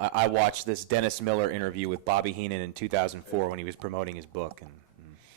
I watched this Dennis Miller interview with Bobby Heenan in 2004 when he was promoting his book, and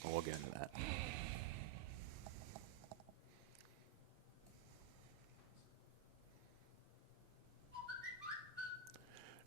we'll get into that.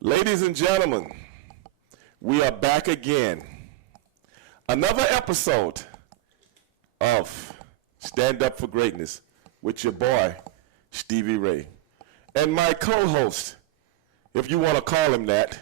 Ladies and gentlemen, we are back again. Another episode of Stand Up for Greatness with your boy, Stevie Ray. And my co-host, if you want to call him that,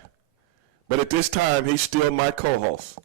but at this time, he's still my co-host,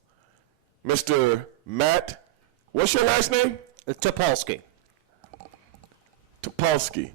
Mr. Matt, what's your last name? Topolski. Topolski.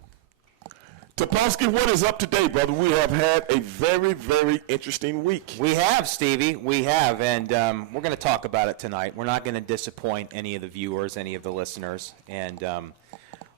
Topolski, what is up today, brother? We have had a very, very interesting week. We have, Stevie. We have, and we're going to talk about it tonight. We're not going to disappoint any of the viewers, any of the listeners. And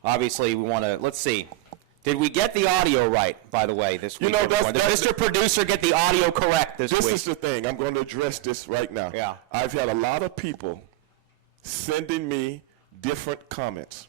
obviously, we want to, let's see. Did we get the audio right, by the way, this week? Did Mr. Producer get the audio correct this week? This is the thing. I'm going to address this right now. Yeah. I've had a lot of people sending me different comments.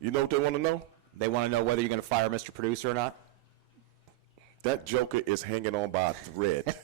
You know what they want to know? They want to know whether you're going to fire Mr. Producer or not? That joker is hanging on by a thread.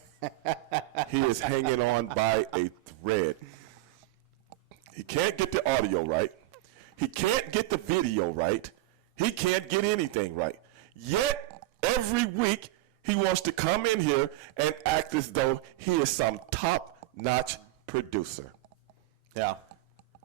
He is hanging on by a thread. He can't get the audio right. He can't get the video right. He can't get anything right. Yet, every week, he wants to come in here and act as though he is some top-notch producer. Yeah.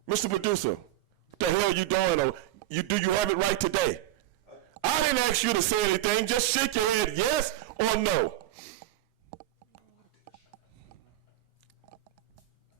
Mr. Producer, what the hell are you doing? Or do you have it right today? I didn't ask you to say anything. Just shake your head yes or no.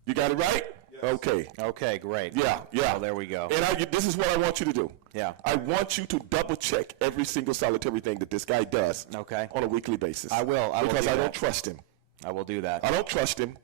You got it right? Yes. Okay. Okay, great. Yeah. Well, there we go. And this is what I want you to do. Yeah. I want you to double-check every single solitary thing that this guy does on a weekly basis. I will. Because I don't trust him. I will do that. I don't trust him.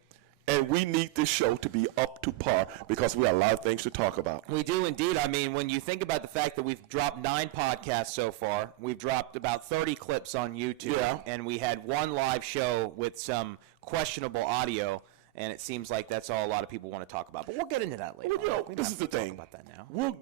And we need this show to be up to par because we have a lot of things to talk about. We do indeed. I mean, when you think about the fact that we've dropped 9 podcasts so far, we've dropped about 30 clips on YouTube, and we had one live show with some questionable audio, and it seems like that's all a lot of people want to talk about. But we'll get into that later. Well, this is the thing. Talk about that now.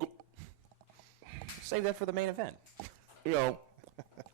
Save that for the main event. I'm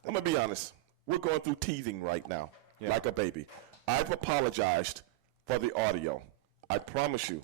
going to be honest. We're going through teething right now, like a baby. I've apologized for the audio. I promise you.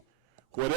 When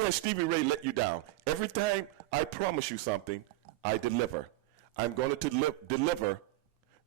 has Stevie Ray let you down? Every time I promise you something, I deliver. I'm going to deliver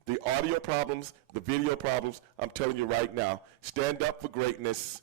the audio problems, the video problems. I'm telling you right now, Stand Up for Greatness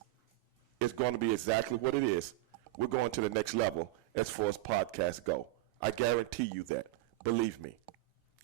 is going to be exactly what it is. We're going to the next level as far as podcasts go. I guarantee you that. Believe me.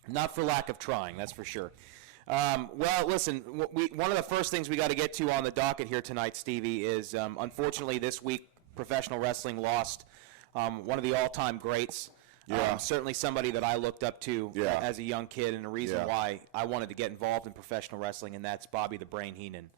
Not for lack of trying, that's for sure. Well, listen, one of the first things we got to get to on the docket here tonight, Stevie, is unfortunately this week professional wrestling lost one of the all-time greats. Certainly somebody that I looked up to as a young kid, and the reason why I wanted to get involved in professional wrestling, and that's Bobby the Brain Heenan.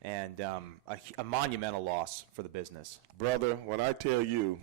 And a monumental loss for the business. Brother, when I tell you,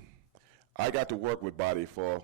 I got to work with Bobby for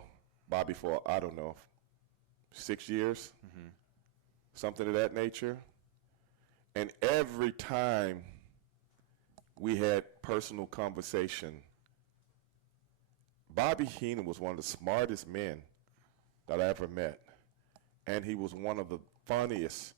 I don't know, 6 years. Mm-hmm. Something of that nature. And every time we had personal conversation, Bobby Heenan was one of the smartest men that I ever met. And he was one of the funniest,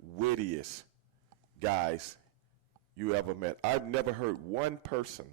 wittiest guys you ever met. I've never heard one person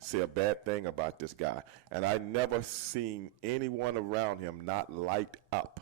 say a bad thing about this guy. And I never seen anyone around him not light up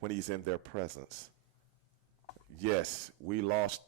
when he's in their presence. Yes, we lost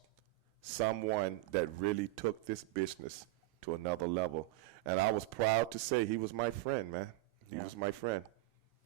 someone that really took this business to another level. And I was proud to say he was my friend, man. He was my friend.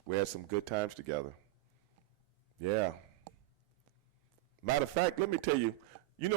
We had some good times together. Yeah. Matter of fact, let me tell you,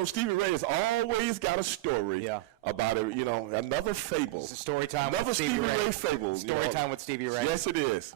Stevie Ray has always got a story about it, another fable. It's a story time another with Stevie Ray fable. Story time with Stevie Ray. Yes, it is.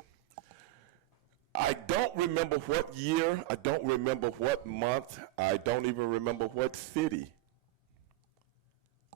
I don't remember what year. I don't remember what month. I don't even remember what city.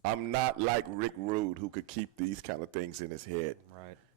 I'm not like Rick Rude, who could keep these kind of things in his head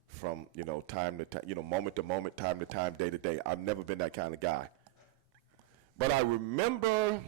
from, time to time, moment to moment, time to time, day to day. I've never been that kind of guy. But I remember,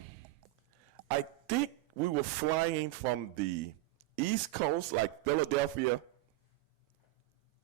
I think we were flying from the East Coast, like Philadelphia,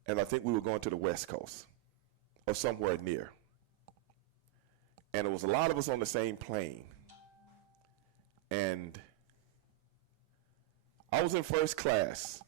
and I think we were going to the West Coast. Or somewhere near. And there was a lot of us on the same plane. And I was in first class,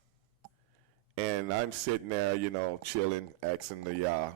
and I'm sitting there, you know, chilling, asking the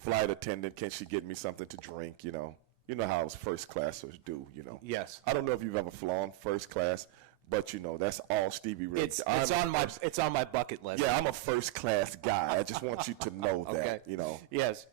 flight attendant, can she get me something to drink, you know. You know how first classers do, you know. Yes. I don't know if you've ever flown first class, but, you know, that's all Stevie Ray. It's on my bucket list. Yeah, I'm a first class guy. I just want you to know that, Okay. you know. Yes.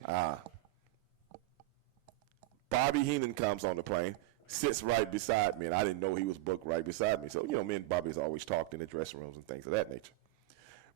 Bobby Heenan comes on the plane, sits right beside me, and I didn't know he was booked right beside me. So, you know, me and Bobby's always talked in the dressing rooms and things of that nature.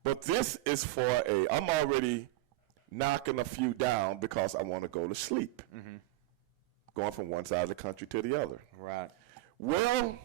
But this is for I'm already knocking a few down because I want to go to sleep. Mm-hmm. Going from one side of the country to the other. Right. Well,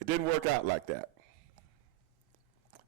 it didn't work out like that.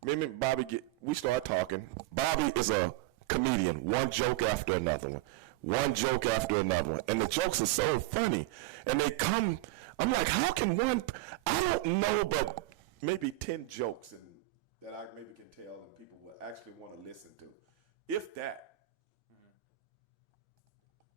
Me and Bobby, we start talking. Bobby is a comedian, one joke after another one. One joke after another one. And the jokes are so funny. And they come, I'm like, how can one, I don't know, but maybe 10 jokes that I maybe can tell and people will actually want to listen to. If that.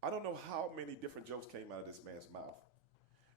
I don't know how many different jokes came out of this man's mouth.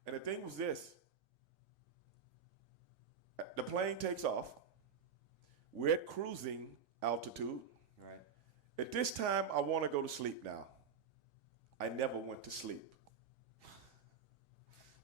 And the thing was this. The plane takes off. We're at cruising altitude. Right. At this time, I want to go to sleep now. I never went to sleep.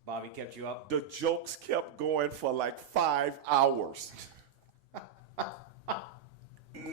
Bobby kept you up? The jokes kept going for like 5 hours.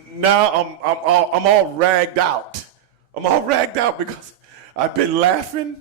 Now I'm all ragged out. I'm all ragged out because I've been laughing,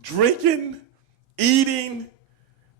drinking, eating,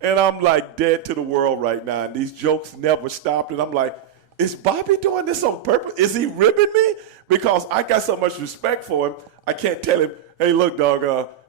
and I'm like dead to the world right now. And these jokes never stopped. And I'm like, is Bobby doing this on purpose? Is he ribbing me? Because I got so much respect for him, I can't tell him, hey, look, dog,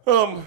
I'm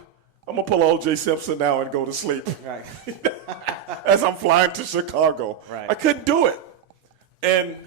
going to pull O.J. Simpson now and go to sleep. Right. As I'm flying to Chicago. Right. I couldn't do it. And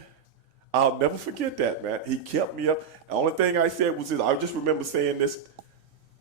I'll never forget that, man. He kept me up. The only thing I said was this. I just remember saying this.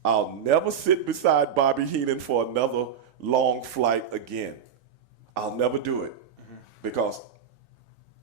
I'll never sit beside Bobby Heenan for another long flight again. I'll never do it because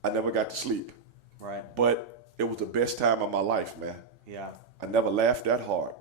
I never got to sleep. Right. But it was the best time of my life, man. Yeah. I never laughed that hard.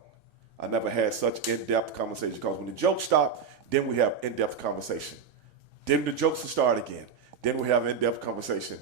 I never had such in-depth conversation because when the jokes stop, then we have in-depth conversation. Then the jokes will start again. Then we have in-depth conversation.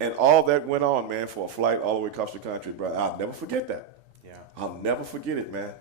And all that went on, man, for a flight all the way across the country, bro. I'll never forget that. Yeah. I'll never forget it, man.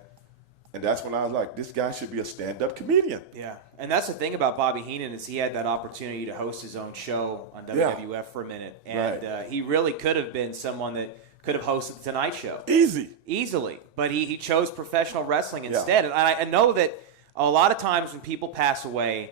And that's when I was like, this guy should be a stand-up comedian. Yeah. And that's the thing about Bobby Heenan is he had that opportunity to host his own show on WWF for a minute. And right. He really could have been someone that could have hosted the Tonight Show. Easily. But he chose professional wrestling instead. Yeah. And I know that a lot of times when people pass away,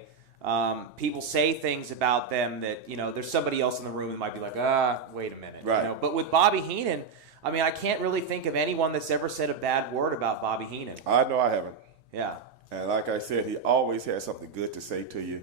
people say things about them that, you know, there's somebody else in the room that might be like, wait a minute. Right. You know? But with Bobby Heenan, I mean, I can't really think of anyone that's ever said a bad word about Bobby Heenan. I know I haven't. Yeah. And like I said, he always had something good to say to you.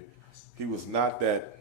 He was not that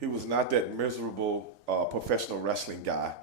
miserable professional wrestling guy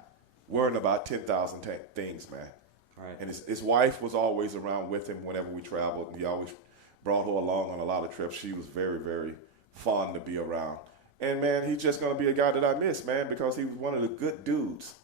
worrying about 10,000 things, man. Right. And his wife was always around with him whenever we traveled, and he always brought her along on a lot of trips. She was very, very fun to be around. And, man, he's just going to be a guy that I miss, man, because he was one of the good dudes.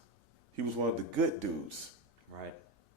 He was one of the good dudes. Right.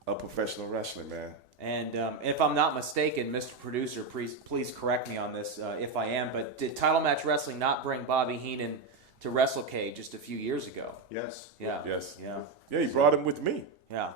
Of professional wrestling, man. And if I'm not mistaken, Mr. Producer, please correct me on this if I am, but did Title Match Wrestling not bring Bobby Heenan to WrestleCade just a few years ago? Yes. Yeah. Yes. Yeah. Yeah, he brought him with me. Yeah.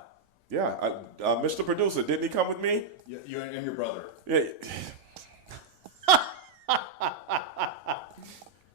Yeah. Mr. Producer, didn't he come with me? Yeah, you and your brother. Yeah.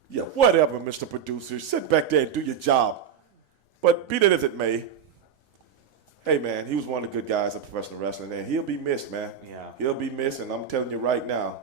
Yeah, whatever, Mr. Producer. Sit back there and do your job. But be that as it may, hey, man, he was one of the good guys of professional wrestling, and he'll be missed, man. Yeah. He'll be missed, and I'm telling you right now,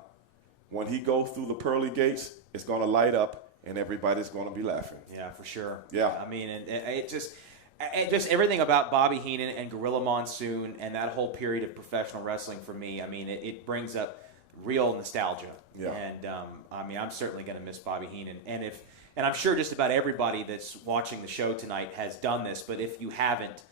when he goes through the pearly gates, it's going to light up, and everybody's going to be laughing. Yeah, for sure. Yeah. I mean, and it just everything about Bobby Heenan and Gorilla Monsoon and that whole period of professional wrestling for me, I mean, it brings up real nostalgia. Yeah. And, I mean, I'm certainly going to miss Bobby Heenan. And I'm sure just about everybody that's watching the show tonight has done this, but if you haven't,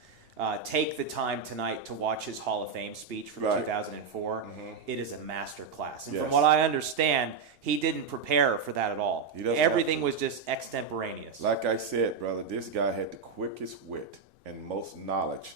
take the time tonight to watch his Hall of Fame speech from 2004. Mm-hmm. It is a master class. And from what I understand, he didn't prepare for that at all. Everything was just extemporaneous. Like I said, brother, this guy had the quickest wit and most knowledge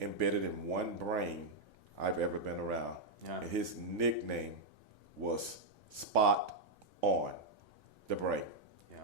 embedded in one brain I've ever been around. Yeah. And his nickname was spot on. The Bray. Yeah.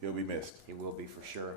He'll be missed. He will be for sure.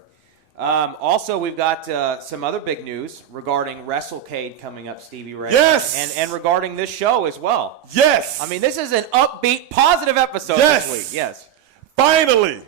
Also, we've got some other big news regarding WrestleCade coming up, Stevie Ray. Yes! And regarding this show as well. Yes! I mean, this is an upbeat, positive episode this week. Yes. Finally,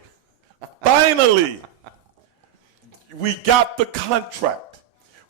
we got the contract.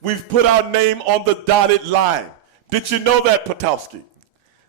We've put our name on the dotted line. Did you know that, Topolski?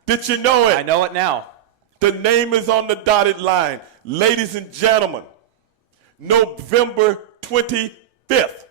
Did you know it? I know it now. The name is on the dotted line. Ladies and gentlemen, November 25th,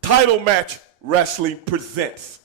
Title Match Wrestling presents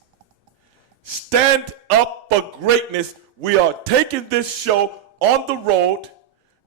Stand Up for Greatness. We are taking this show on the road.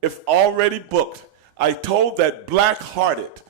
It's already booked. I told that black-hearted,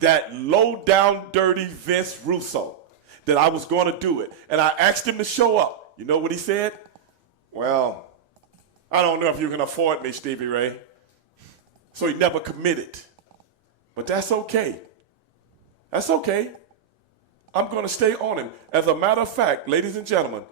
that low-down, dirty Vince Russo that I was going to do it. And I asked him to show up. You know what he said? Well, I don't know if you can afford me, Stevie Ray. So he never committed. But that's okay. That's okay. I'm going to stay on him. As a matter of fact, ladies and gentlemen,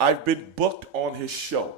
I've been booked on his show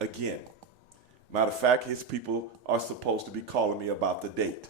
again. Matter of fact, his people are supposed to be calling me about the date.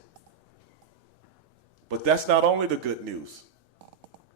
But that's not only the good news.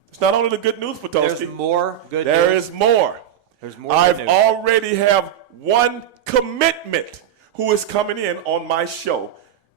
It's not only the good news, Topolski. There's more good news. There is more. There's more I've good news. already have one commitment who is coming in on my show,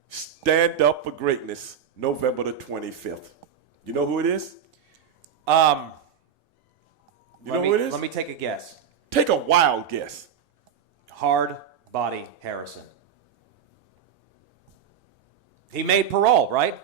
Stand Up for Greatness, November the 25th. You know who it is? You know who it is? Let me take a guess. Take a wild guess. Hard Body Harrison. He made parole, right?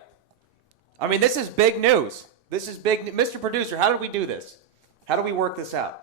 I mean, this is big news. This is big. Mr. Producer, how did we do this? How do we work this out?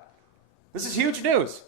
This is huge news.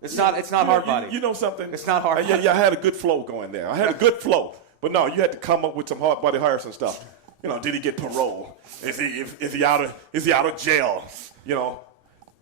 It's not Hard Body. You know something? It's not Hard Body. Yeah, I had a good flow going there. I had a good flow. But no, you had to come up with some Hard Body Harrison stuff. You know, did he get parole? Is he out of jail? You know.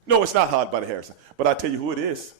No, it's not Hard Body Harrison. But I tell you who it is.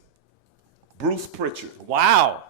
Bruce Pritchard. Wow.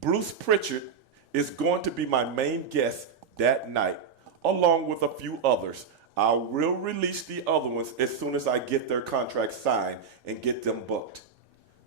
Bruce Pritchard is going to be my main guest that night, along with a few others. I will release the other ones as soon as I get their contracts signed and get them booked.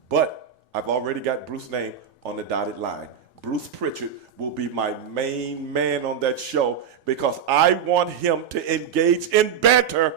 But I've already got Bruce's name on the dotted line. Bruce Pritchard will be my main man on that show because I want him to engage in banter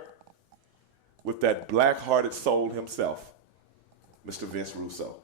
with that black-hearted soul himself, Mr. Vince Russo.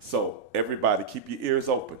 So everybody, keep your ears open.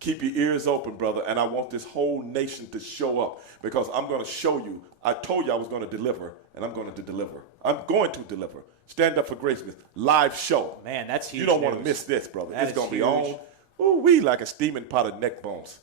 Keep your ears open, brother, and I want this whole nation to show up because I'm going to show you. I told you I was going to deliver, and I'm going to deliver. I'm going to deliver. Stand Up for Greatness, live show. Man, that's huge. You don't want news. to miss this, brother. That It's going to be huge. on. Ooh, we like a steaming pot of neck bones.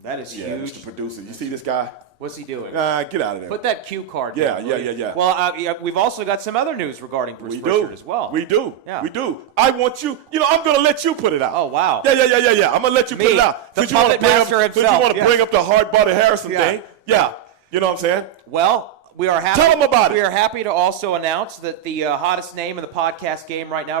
That is Yeah, huge. Mr. Producer. You see this guy? What's he doing? Get out of there. Put that cue card Yeah, down. yeah, will you? yeah. Well, we've also got some other news regarding Bruce Pritchard as well. We do. Yeah. We do. I want you. You know, I'm going to let you put it out. Oh, wow. Yeah. I'm going to let you put Me, it out. the Since you wanna puppet master Since you himself, want to yes. bring up the Hard Body Harrison Yeah. thing. Yeah. You know what I'm saying? Well, we are happy. Tell 'em about it. We are happy to also announce that the hottest name in the podcast game right now,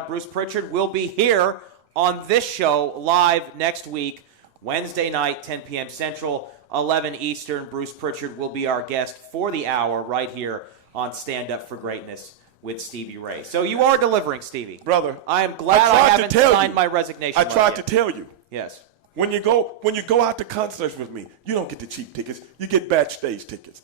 Bruce Pritchard, will be here on this show live next week, Wednesday night, 10 p.m. Central, 11 Eastern. Bruce Pritchard will be our guest for the hour right here on Stand Up for Greatness with Stevie Ray. So you are delivering, Stevie. Brother. I am glad I haven't signed my resignation I letter tried to yet. tell you. Yes. When you go out to concerts with me, you don't get the cheap tickets. You get backstage tickets.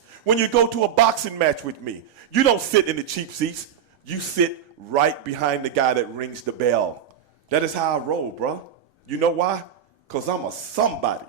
When you go to a boxing match with me, you don't sit in the cheap seats. You sit right behind the guy that rings the bell. That is how I roll, bro. You know why? Because I'm a somebody.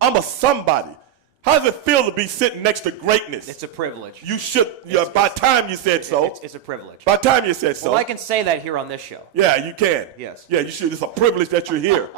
I'm a somebody. How does it feel to be sitting next to greatness? It's a privilege. You should. By time you said so. It's a privilege. By time you said so. Well, I can say that here on this show. Yeah, you can. Yes. Yeah, you should. It's a privilege that you're here.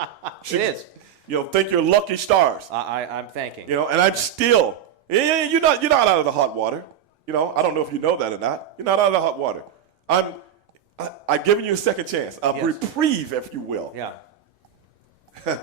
It is. You know, think you're lucky stars. I'm thanking. You know, and I'm still. Yeah, you're not out of the hot water. You know, I don't know if you know that or not. You're not out of the hot water. I've given you a second chance, a reprieve, if you will. Yeah.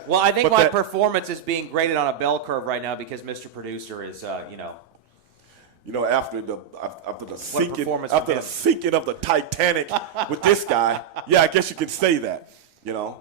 Well, I think But my performance is being graded on a bell curve right now because Mr. Producer is, You know, after the performance sinking of the Titanic with this guy, yeah, I guess you could say that. You know,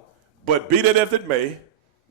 but be that as it may,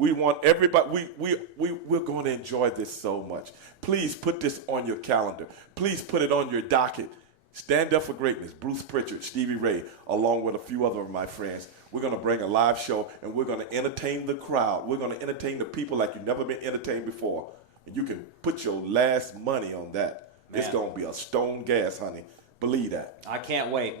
We want everybody. We're going to enjoy this so much. Please put this on your calendar. Please put it on your docket. Stand Up for Greatness, Bruce Pritchard, Stevie Ray, along with a few other of my friends. We're going to bring a live show, and we're going to entertain the crowd. We're going to entertain the people like you've never been entertained before. And you can put your last money on that. Man. It's going to be a stone gas, honey. Believe that. I can't wait.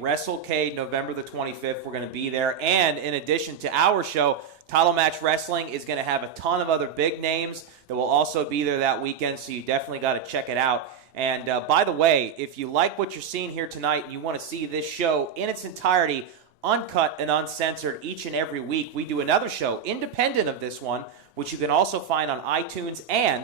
WrestleCade, November the 25th. We're going to be there. And in addition to our show, Title Match Wrestling is going to have a ton of other big names that will also be there that weekend, so you definitely got to check it out. And by the way, if you like what you're seeing here tonight and you want to see this show in its entirety, uncut and uncensored each and every week, we do another show independent of this one, which you can also find on iTunes and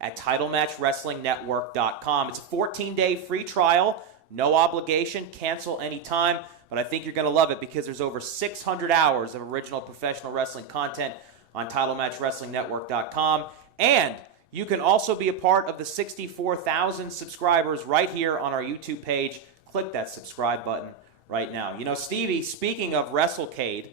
at TitleMatchWrestlingNetwork.com. It's a 14-day free trial, no obligation, cancel anytime, but I think you're going to love it because there's over 600 hours of original professional wrestling content on TitleMatchWrestlingNetwork.com. And you can also be a part of the 64,000 subscribers right here on our YouTube page. Click that subscribe button right now. You know, Stevie, speaking of WrestleCade,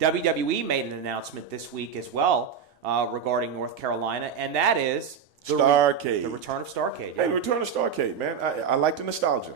WWE made an announcement this week as well regarding North Carolina, and that is Starrcade. The return of Starrcade. Yeah. Hey, the return of Starrcade, man. I like the nostalgia.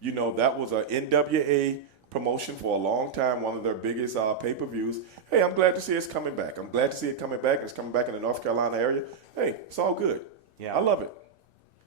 You know, that was an NWA promotion for a long time, one of their biggest pay-per-views. Hey, I'm glad to see it's coming back. I'm glad to see it coming back. It's coming back in the North Carolina area. Hey, it's all good. Yeah, I love it.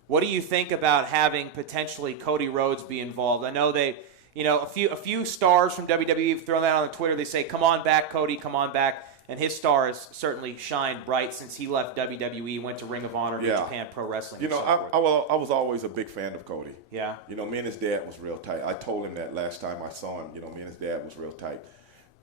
What do you think about having potentially Cody Rhodes be involved? I know a few stars from WWE have thrown that on Twitter. They say, "Come on back, Cody, come on back." And his star has certainly shined bright since he left WWE, went to Ring of Honor, to Japan Pro Wrestling. You know, I was always a big fan of Cody. Yeah. You know, me and his dad was real tight. I told him that last time I saw him. You know, me and his dad was real tight.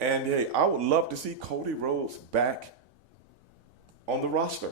And, hey, I would love to see Cody Rhodes back on the roster.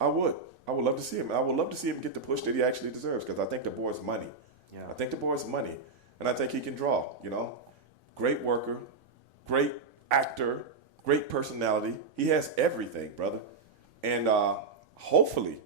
I would. I would love to see him. I would love to see him get the push that he actually deserves because I think the boy's money. Yeah. I think the boy's money. And I think he can draw, you know. Great worker, great actor, great personality. He has everything, brother. And hopefully,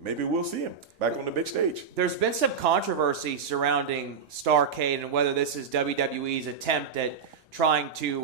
maybe we'll see him back on the big stage. There's been some controversy surrounding Starrcade and whether this is WWE's attempt at trying to,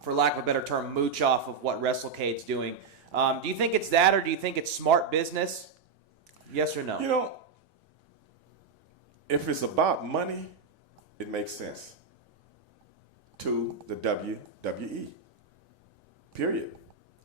for lack of a better term, mooch off of what WrestleCade's doing. Do you think it's that, or do you think it's smart business? Yes or no? You know, if it's about money, it makes sense to the WWE, period.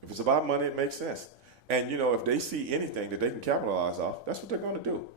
If it's about money, it makes sense. And, you know, if they see anything that they can capitalize off, that's what they're going to do.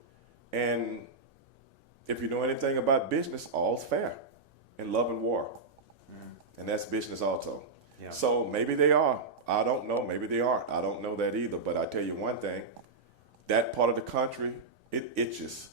And if you know anything about business, all's fair in love and war. And that's business also. Yeah. So maybe they are. I don't know. Maybe they aren't. I don't know that either. But I tell you one thing, that part of the country, it itches.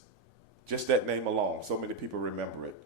Just that name alone. So many people remember it.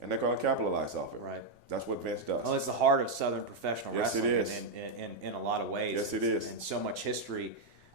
And they're going to capitalize off it. Right. That's what Vince does. Well, it's the heart of Southern professional wrestling. Yes, it is. In a lot of ways. Yes, it is. And so much history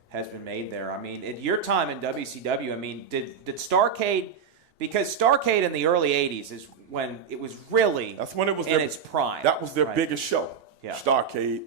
has been made there. I mean, at your time in WCW, I mean, did Starrcade, because Starrcade in the early 80s is when it was really That's when it was in its prime. That was their biggest show. Yeah. Starrcade,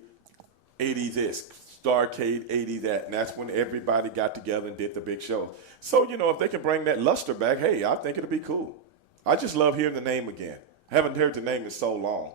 80s this, Starrcade, 80s that. And that's when everybody got together and did the big show. So, you know, if they can bring that luster back, hey, I think it'll be cool. I just love hearing the name again. I haven't heard the name in so long.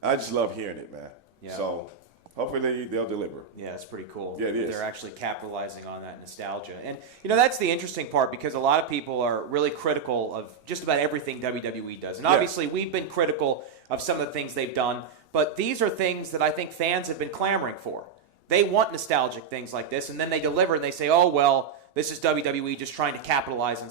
I just love hearing it, man. Yeah. So hopefully they'll deliver. Yeah, it's pretty cool. Yeah, it is. They're actually capitalizing on that nostalgia. And, you know, that's the interesting part because a lot of people are really critical of just about everything WWE does. And obviously we've been critical of some of the things they've done, but these are things that I think fans have been clamoring for. They want nostalgic things like this, and then they deliver and they say, oh, well, this is WWE just trying to capitalize on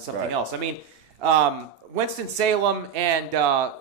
something else. I mean, Winston-Salem and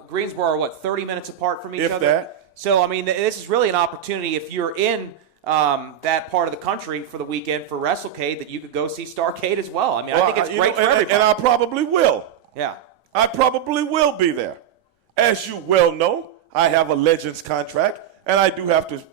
Greensboro are, 30 minutes apart from each other? That. So, I mean, this is really an opportunity if you're in that part of the country for the weekend for WrestleCade that you could go see Starrcade as well. I mean, I think it's great for everybody. And I probably will. Yeah. I probably will be there. As you well know, I have a Legends contract, and I do have to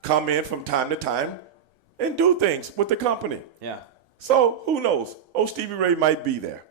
come in from time to time and do things with the company. Yeah. So, who knows? Oh, Stevie Ray might be there.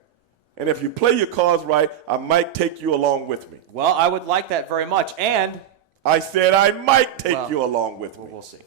And if you play your cards right, I might take you along with me. Well, I would like that very much. And I said I might take you along with me. We'll see.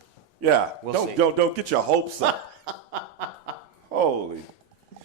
Yeah. We'll see. Don't get your hopes up. Holy.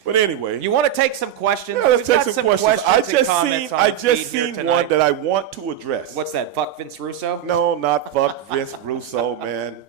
But anyway. You want to take some questions? Yeah, let's We've take got some questions. I just feed here seen tonight. one that I want to address. What's that, fuck Vince Russo? No, not fuck Vince Russo, man.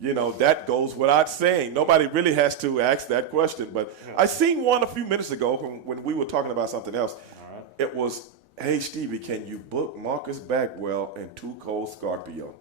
You know, that goes without saying. Nobody really has to ask that question. But I seen one a few minutes ago when we were talking about something else. All right. It was, hey, Stevie, can you book Marcus Bagwell and Too Cold Scorpio?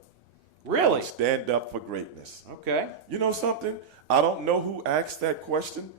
Really? Stand up for greatness. Okay. You know something? I don't know who asked that question,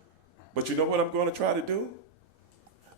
but you know what I'm going to try to do?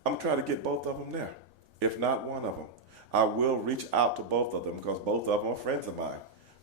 I'm going to try to get both of them there, if not one of them. I will reach out to both of them because both of them are friends of mine.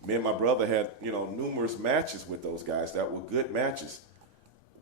Me and my brother had, numerous matches with those guys that were good matches.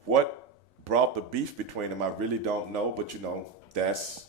What brought the beef between them, I really don't know, but that's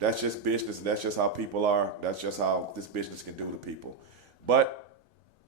just business. That's just how people are. That's just how this business can do to people. But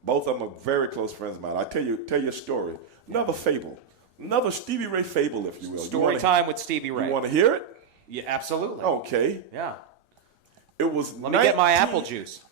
both of them are very close friends of mine. I tell you a story. Another fable. Another Stevie Ray fable, if you will. Story time with Stevie Ray. You want to hear it? Yeah, absolutely. Okay. Yeah. It was. Let me get my apple juice.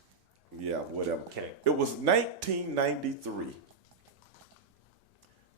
Yeah, whatever. Okay. It was 1993.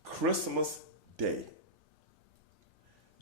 Christmas Day.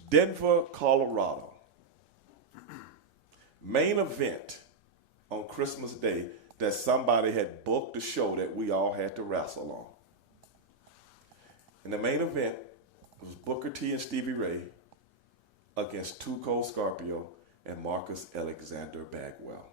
Denver, Colorado. Main event on Christmas Day that somebody had booked a show that we all had to wrestle on. And the main event was Booker T and Stevie Ray against Too Cold Scorpio and Marcus Alexander Bagwell.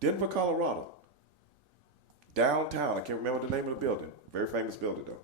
Denver, Colorado. Downtown. I can't remember the name of the building. Very famous building, though.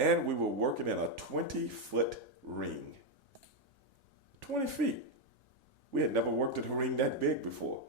And we were working in a 20-foot ring. 20 feet. We had never worked in a ring that big before.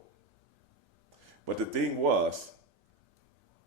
But the thing was,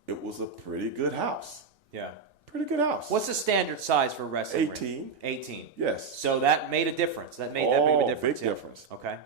it was a pretty good house. Yeah. Pretty good house. What's the standard size for wrestling? 18. 18. Yes. So that made a difference. That made that big of a difference. Big difference. Okay.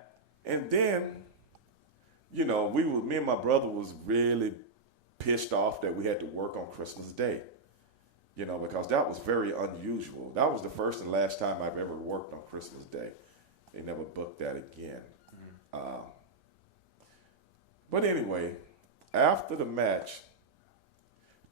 And then, me and my brother was really pissed off that we had to work on Christmas Day. Because that was very unusual. That was the first and last time I've ever worked on Christmas Day. They never booked that again. Mm-hmm. But anyway, after the match,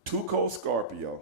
Too Cold Scorpio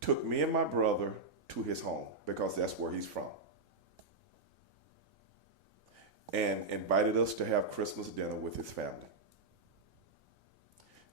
took me and my brother to his home because that's where he's from. And invited us to have Christmas dinner with his family.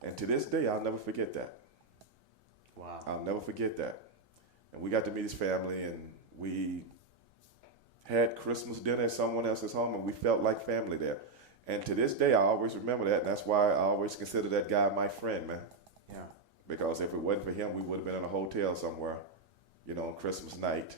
And to this day, I'll never forget that. Wow. I'll never forget that. And we got to meet his family, and we had Christmas dinner at someone else's home, and we felt like family there. And to this day, I always remember that, and that's why I always consider that guy my friend, man. Yeah. Because if it wasn't for him, we would have been in a hotel somewhere, on Christmas night,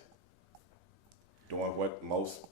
doing what most,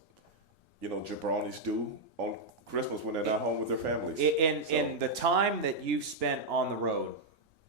jabronis do on Christmas when they're not home with their families. In the time that you spent on the road,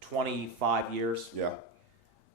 25 years. Yeah.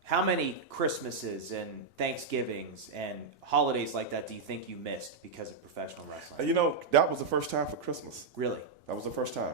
How many Christmases and Thanksgivings and holidays like that do you think you missed because of professional wrestling? That was the first time for Christmas. Really? That was the first time.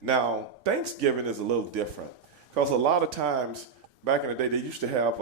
Now, Thanksgiving is a little different because a lot of times back in the day, they used to have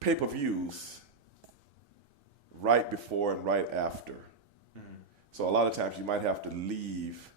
pay-per-views right before and right after. Mm-hmm. So a lot of times you might have to leave,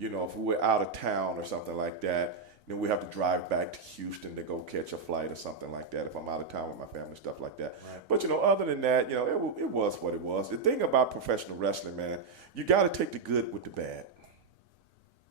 if we were out of town or something like that, then we have to drive back to Houston to go catch a flight or something like that if I'm out of town with my family, stuff like that. Right. But, other than that, it was what it was. The thing about professional wrestling, man, you got to take the good with the bad.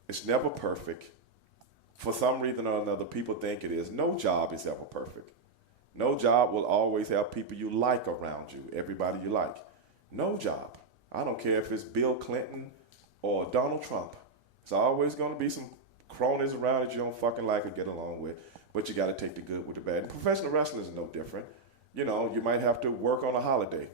It's never perfect. For some reason or another, people think it is. No job is ever perfect. No job will always have people you like around you, everybody you like. No job. I don't care if it's Bill Clinton or Donald Trump. It's always going to be some cronies around that you don't fucking like or get along with, but you got to take the good with the bad. And professional wrestling is no different. You might have to work on a holiday.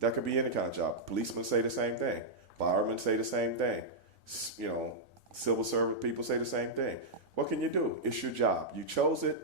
That could be any kind of job. Policemen say the same thing. Firemen say the same thing. Civil service people say the same thing. What can you do? It's your job. You chose it.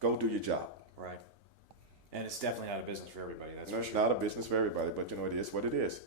Go do your job. Right. And it's definitely not a business for everybody. It's not a business for everybody, but it is what it is.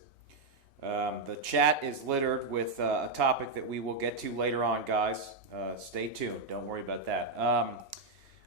The chat is littered with a topic that we will get to later on, guys. Stay tuned. Don't worry about that.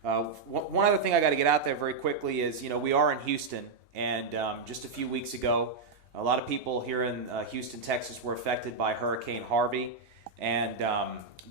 One other thing I got to get out there very quickly is, we are in Houston, and just a few weeks ago, a lot of people here in Houston, Texas were affected by Hurricane Harvey. And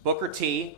Booker T,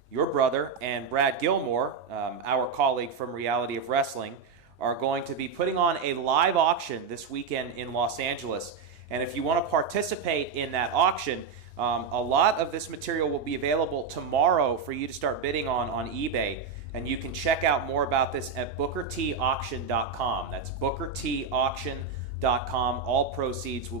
your brother, and Brad Gilmore, our colleague from Reality of Wrestling, are going to be putting on a live auction this weekend in Los Angeles. And if you want to participate in that auction, a lot of this material will be available tomorrow for you to start bidding on eBay. And you can check out more about this at bookertauction.com. That's bookertauction.com. All proceeds will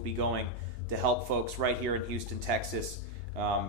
be going to help folks right here in Houston, Texas,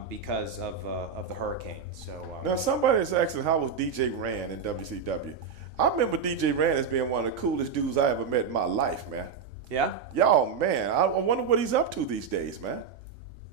because of the hurricane. So now somebody is asking, how was DJ Rand in WCW? I remember DJ Rand as being one of the coolest dudes I ever met in my life, man. Yeah? Y'all, man, I wonder what he's up to these days, man.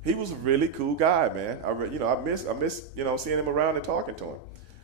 He was a really cool guy, man. I miss seeing him around and talking to him.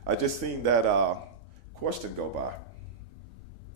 I just seen that question go by.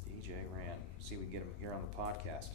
DJ Rand. See if we can get him here on the podcast.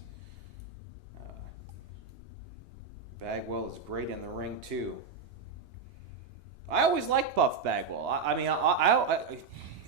Bagwell is great in the ring too. I always liked Buff Bagwell.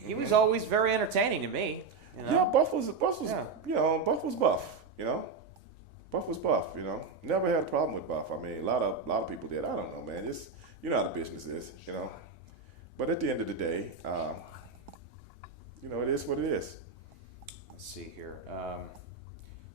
He was always very entertaining to me. You know? Yeah, Buff was Buff was Buff. Buff was Buff. Never had a problem with Buff. I mean, a lot of people did. I don't know, man. Just how the business is. But at the end of the day, it is what it is. Let's see here.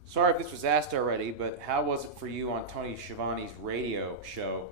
Sorry if this was asked already, but how was it for you on Tony Schiavone's radio show?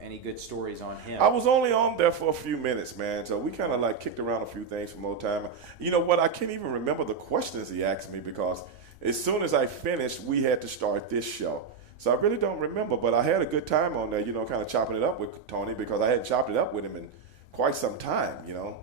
Any good stories on him? I was only on there for a few minutes, man. So we kind of kicked around a few things from old time. You know what? I can't even remember the questions he asked me because as soon as I finished, we had to start this show. So I really don't remember, but I had a good time on there, kind of chopping it up with Tony because I hadn't chopped it up with him in quite some time,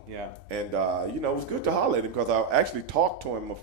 Yeah. And, it was good to holler at him because I actually talked to him a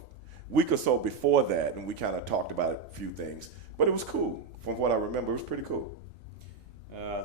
week or so before that, and we kind of talked about a few things. But it was cool. From what I remember, it was pretty cool.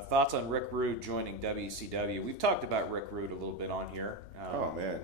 Thoughts on Rick Rude joining WCW? We've talked about Rick Rude a little bit on here. Oh, man.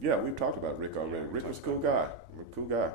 Yeah, we've talked about Rick already. Rick was a cool guy. Cool guy.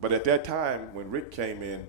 But at that time, when Rick came in,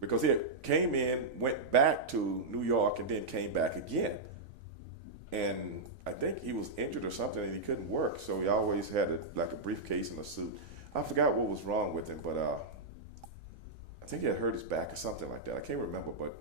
because he came in, went back to New York, and then came back again. And I think he was injured or something, and he couldn't work. So he always had a briefcase and a suit. I forgot what was wrong with him, but I think he had hurt his back or something like that. I can't remember, but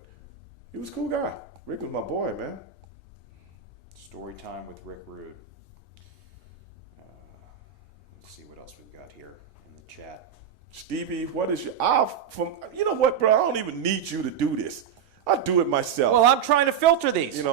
he was a cool guy. Rick was my boy, man. Story time with Rick Rude. Let's see what else we've got here in the chat. Stevie, what is your... you know what, bro? I don't even need you to do this. I do it myself. Well, I'm trying to filter these.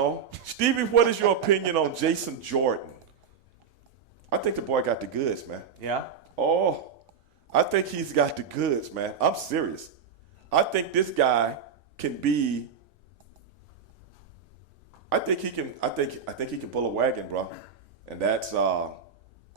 Stevie, what is your opinion on Jason Jordan? I think the boy got the goods, man. Yeah? Oh, I think he's got the goods, man. I'm serious. I think this guy can be... I think he can pull a wagon, bro. And that's,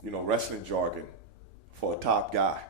wrestling jargon for a top guy.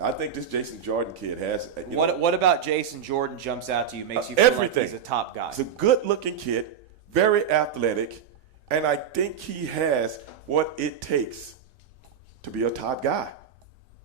I think this Jason Jordan kid has... What about Jason Jordan jumps out to you, makes you feel like he's a top guy? He's a good-looking kid, very athletic, and I think he has what it takes to be a top guy.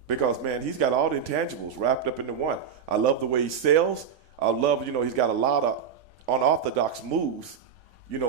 Because, man, he's got all the intangibles wrapped up into one. I love the way he sells. I love, he's got a lot of unorthodox moves, kind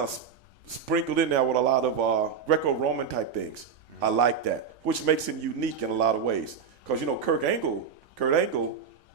of sprinkled in there with a lot of Greco-Roman type things. I like that, which makes him unique in a lot of ways. Because, Kurt Angle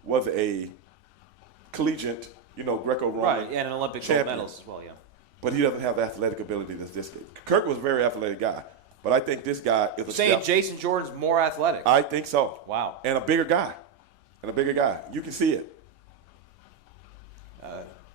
was a collegiate, Greco-Roman right, and an Olympic gold champion. medals as well, yeah. But he doesn't have the athletic ability that this kid. Kurt was a very athletic guy, but I think this guy is a saying Jason Jordan's more athletic. I think so. Wow. And a bigger guy. You can see it.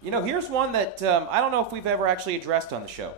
Here's one that I don't know if we've ever actually addressed on the show.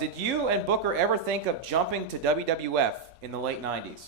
Did you and Booker ever think of jumping to WWF in the late 90s?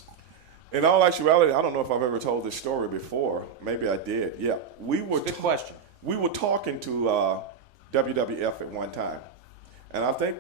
In all actuality, I don't know if I've ever told this story before. Maybe I did. Yeah. Good question. We were talking to WWF at one time. And I think,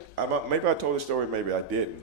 maybe I told the story, maybe I didn't.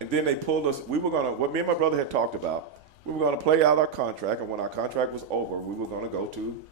And then they pulled us, what me and my brother had talked about, we were going to play out our contract, and when our contract was over, we were going to go to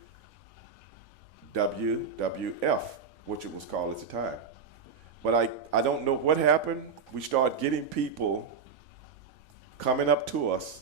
WWF, which it was called at the time. But I don't know what happened. We started getting people coming up to us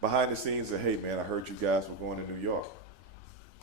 behind the scenes and, hey, man, I heard you guys were going to New York.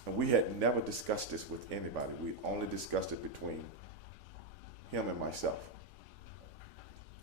And we had never discussed this with anybody. We only discussed it between him and myself.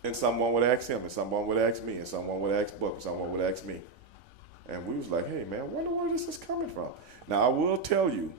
And someone would ask him, and someone would ask me, and someone would ask Book, and someone would ask me. And we was like, hey, man, I wonder where this is coming from. Now, I will tell you,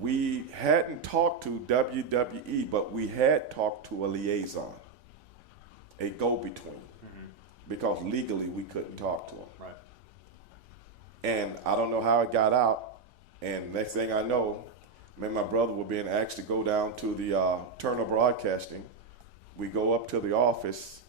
we hadn't talked to WWE, but we had talked to a liaison. a go-between, because legally we couldn't talk to him. Right. And I don't know how it got out. And next thing I know, me and my brother were being asked to go down to the Turner Broadcasting. We go up to the office.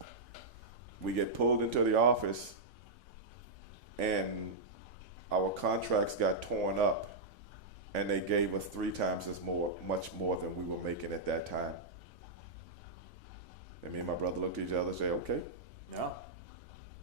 We get pulled into the office, and our contracts got torn up, and they gave us 3 times much more than we were making at that time. And me and my brother looked at each other and said, okay, Yeah.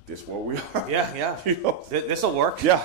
this is where we are. Yeah. You know? This will work. Yeah.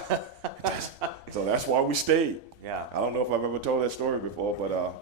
So that's why we stayed. Yeah. I don't know if I've ever told that story before, but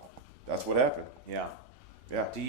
that's what happened. Yeah. Yeah. Do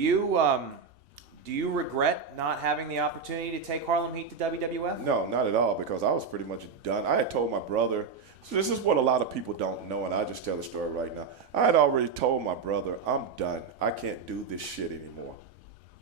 you regret not having the opportunity to take Harlem Heat to WWF? No, not at all, because I was pretty much done. I had told my brother, so this is what a lot of people don't know, and I just tell the story right now. I had already told my brother, I'm done. I can't do this shit anymore.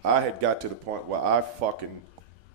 I had got to the point where I fucking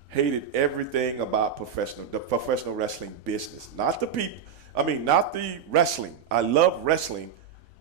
hated everything about the professional wrestling business. Not the people, not the wrestling. I love wrestling,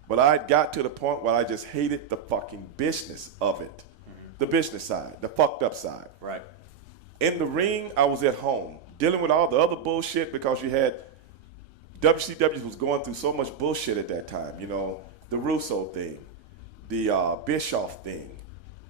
but I got to the point where I just hated the fucking business of it. The business side, the fucked up side. Right. In the ring, I was at home dealing with all the other bullshit, because you had WCW was going through so much bullshit at that time. You know, the Russo thing, the Bischoff thing,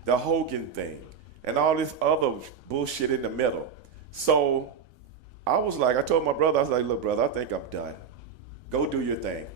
the Hogan thing, and all this other bullshit in the middle. So I told my brother, I was like, look, brother, I think I'm done. Go do your thing.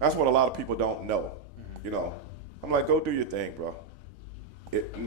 That's what a lot of people don't know. You know, I'm like, go do your thing, bro.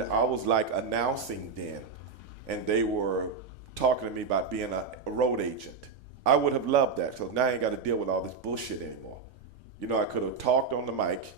I was like announcing then, and they were talking to me about being a road agent. I would have loved that, so now I ain't got to deal with all this bullshit anymore. You know, I could have talked on the mic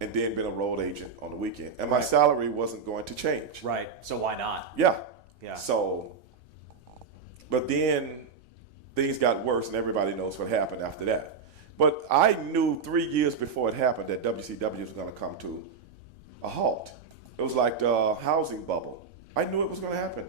and then been a road agent on the weekend, and my salary wasn't going to change. Right. So why not? Yeah. Yeah. So, but then things got worse, and everybody knows what happened after that. But I knew 3 years before it happened that WCW was going to come to a halt. It was like the housing bubble. I knew it was going to happen.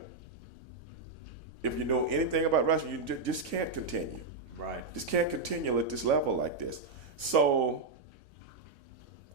If you know anything about wrestling, you just can't continue. Right. Just can't continue at this level like this. So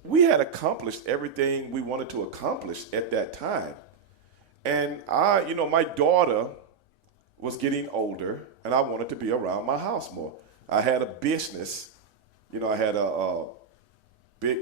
we had accomplished everything we wanted to accomplish at that time. And my daughter was getting older, and I wanted to be around my house more. I had a business. You know, I had a big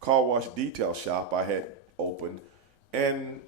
car wash detail shop I had opened, and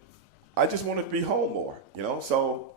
I just wanted to be home more, you know? So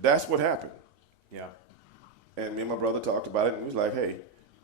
that's what happened. Yeah. And me and my brother talked about it, and he was like, hey,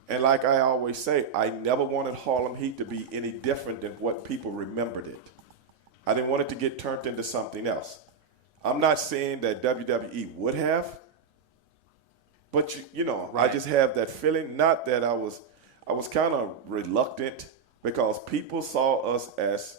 and like I always say, I never wanted Harlem Heat to be any different than what people remembered it. I didn't want it to get turned into something else. I'm not saying that WWE would have, but you know, right. I just have that feeling. Not that I was kind of reluctant, because people saw us as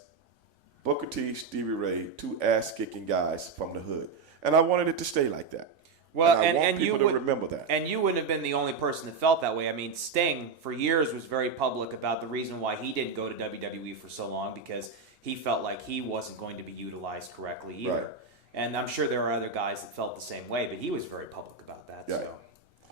Booker T, Stevie Ray, 2 ass-kicking guys from the hood, and I wanted it to stay like that. Well, and I want people to remember that. And you wouldn't have been the only person that felt that way. I mean, Sting, for years, was very public about the reason why he didn't go to WWE for so long, because he felt like he wasn't going to be utilized correctly either. Right. And I'm sure there are other guys that felt the same way, but he was very public about that. Yeah. So,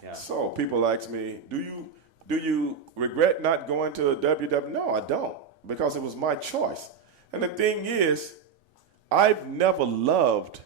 yeah. So people ask me, do you regret not going to WWE? No, I don't, because it was my choice. And the thing is, I've never loved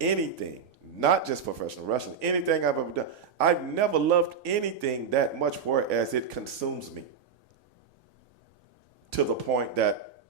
anything, not just professional wrestling, anything I've ever done. I've never loved anything that much, whereas it consumes me to the point that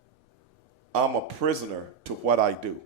I'm a prisoner to what I do.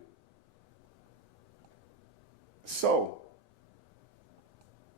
So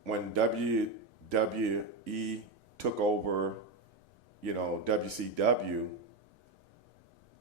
when WWE took over, you know, WCW,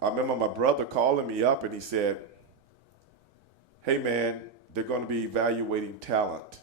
I remember my brother calling me up and he said, hey man, they're going to be evaluating talent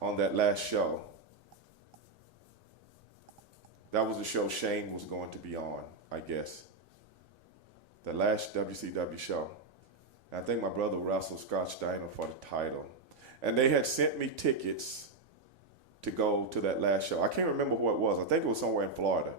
on that last show. That was the show Shane was going to be on, I guess. The last WCW show. And I think my brother wrestled Scott Steiner for the title. And they had sent me tickets to go to that last show. I can't remember where it was. I think it was somewhere in Florida,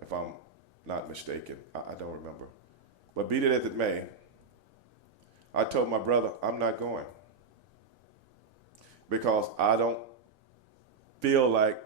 if I'm not mistaken. I don't remember. But be it as it may, I told my brother, I'm not going. Because I don't feel like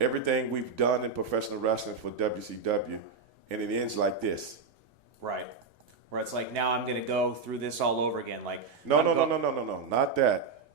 everything we've done in professional wrestling for WCW and it ends like this. Right. Where it's like, now I'm going to go through this all over again. Like No, not that.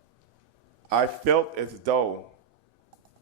I felt as though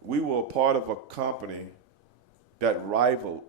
we were a part of a company that rivaled,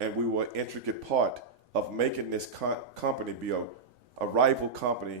and we were an intricate part of making this company be a rival company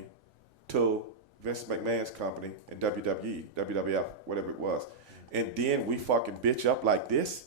to Vince McMahon's company and WWE, WWF, whatever it was. And then we fucking bitch up like this.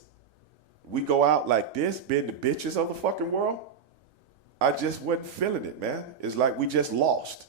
We go out like this, being the bitches of the fucking world. I just wasn't feeling it, man. It's like we just lost.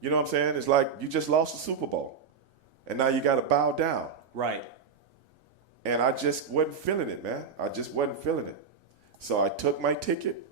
You know what I'm saying? It's like you just lost the Super Bowl. And now you got to bow down. Right. And I just wasn't feeling it, man. I just wasn't feeling it. So I took my ticket.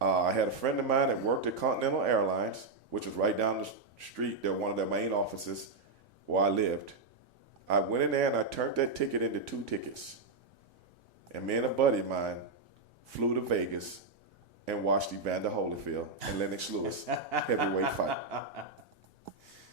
I had a friend of mine that worked at Continental Airlines, which was right down the street. They're one of their main offices where I lived. I went in there and I turned that ticket into 2 tickets. And me and a buddy of mine flew to Vegas and watched Evander Holyfield and Lennox Lewis heavyweight fight.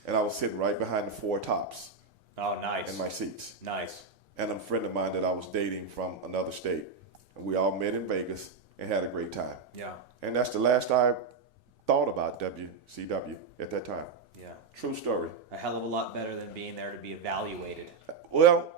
And I was sitting right behind the 4 tops. Oh, nice. In my seats. Nice. And a friend of mine that I was dating from another state. And we all met in Vegas and had a great time. Yeah. And that's the last I thought about WCW at that time. Yeah. True story. A hell of a lot better than being there to be evaluated. Well,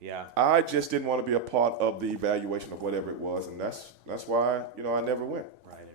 yeah. I just didn't want to be a part of the evaluation of whatever it was, and that's why, I never went.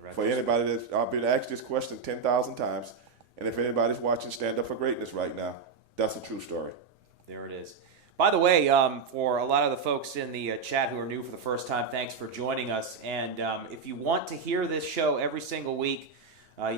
Right. For anybody that I've been asked this question 10,000 times, and if anybody's watching Stand Up for Greatness right now, that's a true story. There it is. By the way, for a lot of the folks in the chat who are new for the first time, thanks for joining us. And if you want to hear this show every single week,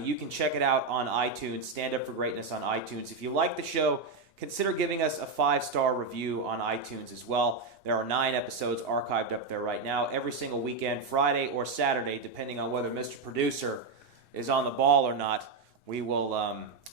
you can check it out on iTunes, Stand Up for Greatness on iTunes. If you like the show, consider giving us a 5-star review on iTunes as well. There are 9 episodes archived up there right now, every single weekend, Friday or Saturday, depending on whether Mr. Producer is on the ball or not. We will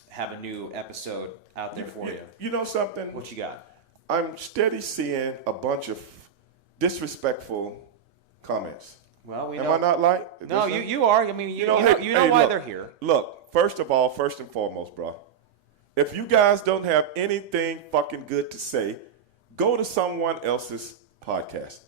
have a new episode out there for you. You know something? What you got? I'm steady seeing a bunch of disrespectful comments. Well, we know. Am I not like? No, you are. I mean, you know why look, they're here. Look, first and foremost, bro. If you guys don't have anything fucking good to say, go to someone else's podcast.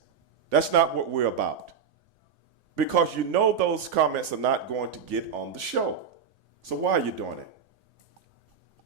That's not what we're about. Because you know those comments are not going to get on the show. So why are you doing it?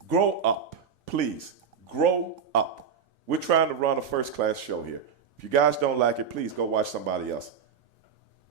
Grow up, please. Grow up. We're trying to run a first-class show here. If you guys don't like it, please go watch somebody else.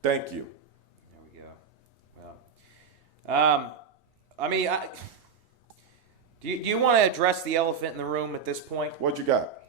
Thank you. There we go. Well, I mean, do you want to address the elephant in the room at this point? What you got?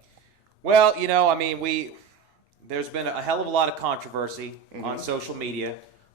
Well, I mean, there's been a hell of a lot of controversy on social media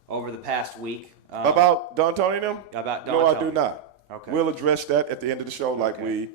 over the past week. About Don Tony and them? About Don No, Tony. I do not. Okay. We'll address that at the end of the show like we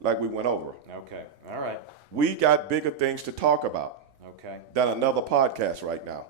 went over. Okay. All right. We got bigger things to talk about Okay. than another podcast right now.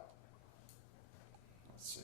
Let's see.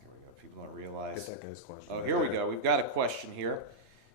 Here we go. People don't realize. Get that guy's question. Oh, here we go. We've got a question here.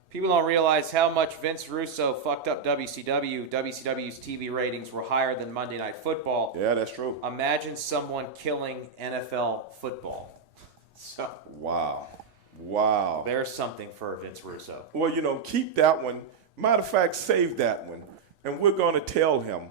People don't realize how much Vince Russo fucked up WCW. WCW's TV ratings were higher than Monday Night Football. Yeah, that's true. Imagine someone killing NFL football. So Wow. there's something for Vince Russo. Well, keep that one. Matter of fact, save that one. And we're going to tell him.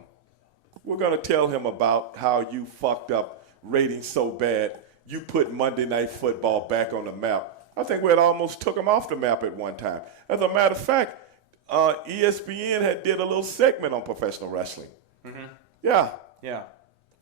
We're going to tell him about how you fucked up ratings so bad you put Monday Night Football back on the map. I think we had almost took him off the map at one time. As a matter of fact, ESPN had did a little segment on professional wrestling. Mm-hmm. Yeah. Yeah.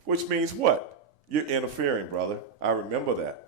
Which means what? You're interfering, brother. I remember that.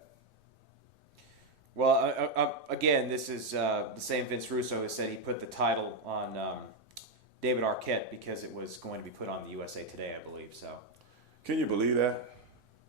Well, again, this is the same Vince Russo who said he put the title on David Arquette because it was going to be put on the USA Today, I believe. So, Can you believe that?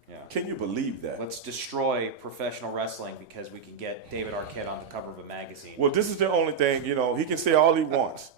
yeah. Can you believe that? Let's destroy professional wrestling because we can get David Arquette on the cover of a magazine. Well, this is the only thing, he can say all he wants.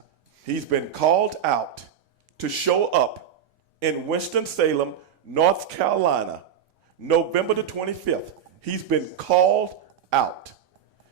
He's been called out to show up in Winston-Salem, North Carolina, November the 25th. He's been called out.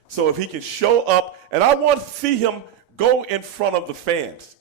So if he can show up, and I want to see him go in front of the fans.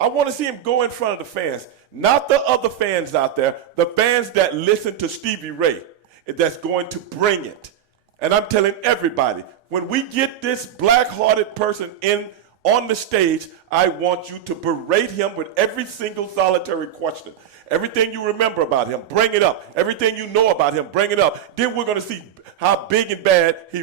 I want to see him go in front of the fans, not the other fans out there, the fans that listen to Stevie Ray, that's going to bring it. And I'm telling everybody, when we get this black-hearted person in on the stage, I want you to berate him with every single solitary question. Everything you remember about him, bring it up. Everything you know about him, bring it up. Then we're going to see how big and bad he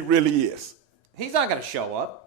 really is. He's not going to show up.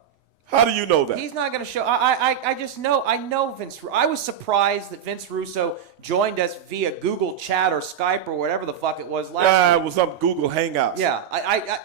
How do you know that? He's not going to show. I just know. I know Vince. I was surprised that Vince Russo joined us via Google Chat or Skype or whatever the fuck it was last week. It was some Google Hangouts. Yeah,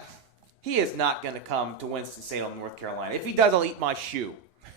he is not going to come to Winston-Salem, North Carolina. If he does, I'll eat my shoe.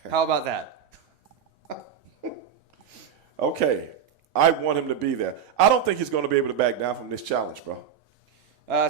How about that? Okay, I want him to be there. I don't think he's going to be able to back down from this challenge, bro.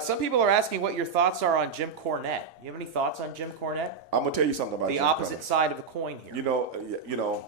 Some people are asking what your thoughts are on Jim Cornette. You have any thoughts on Jim Cornette? I'm going to tell you something about the Jim opposite Cornette. side of the coin here. You know,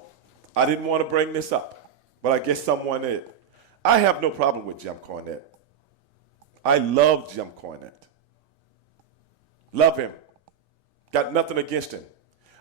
I didn't want to bring this up, but I guess someone did. I have no problem with Jim Cornette. I love Jim Cornette. Love him. Got nothing against him.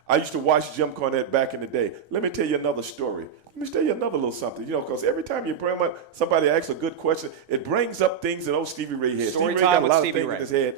I used to watch Jim Cornette back in the day. Let me tell you another story. Let me tell you another little something, because every time you bring up somebody asks a good question, it brings up things in old Stevie Ray head. Story Stevie Ray time got a with lot Stevie of things Ray. in his head.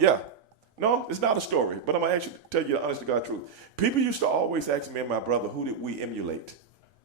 Yeah. No, it's not a story, but I'm going to actually tell you the honest to God truth. People used to always ask me and my brother, who did we emulate?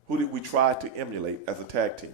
Who did we try to emulate as a tag team?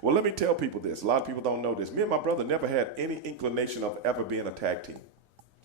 Well, let me tell people this. A lot of people don't know this. Me and my brother never had any inclination of ever being a tag team.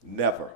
Never.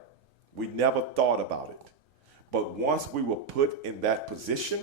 We never thought about it. But once we were put in that position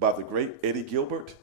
by the great Eddie Gilbert,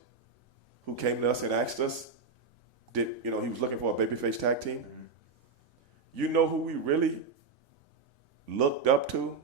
who came to us and asked us, he was looking for a babyface tag team. Mm-hmm. You know who we really looked up to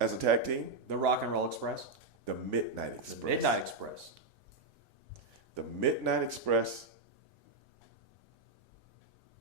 as a tag team? The Rock and Roll Express? The Midnight Express. The Midnight Express. The Midnight Express,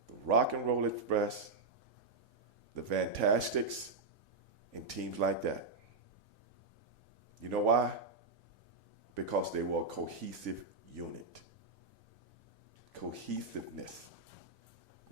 the Rock and Roll Express, the Fantastics, and teams like that. You know why? Because they were a cohesive unit. Cohesiveness.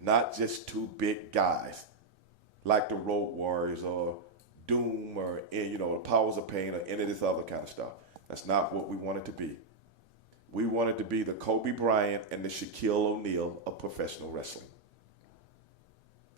Not just two big guys like the Road Warriors or Doom or the Powers of Pain or any of this other kind of stuff. That's not what we wanted to be. We wanted to be the Kobe Bryant and the Shaquille O'Neal of professional wrestling.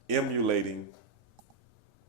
Emulating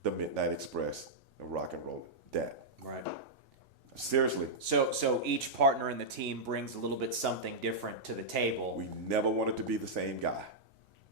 the Midnight Express and Rock and Roll. That. Right. Seriously. So each partner in the team brings a little bit something different to the table. We never wanted to be the same guy.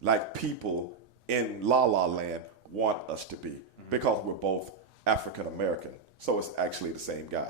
Like people in La La Land want us to be. Because we're both African American. So it's actually the same guy.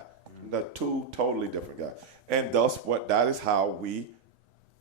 The two totally different guys. And thus, that is how we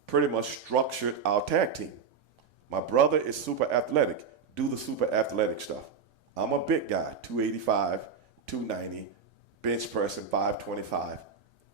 pretty much structured our tag team. My brother is super athletic. Do the super athletic stuff. I'm a big guy, 285, 290, bench person, 525.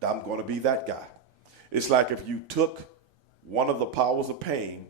I'm going to be that guy. It's like if you took one of the Powers of Pain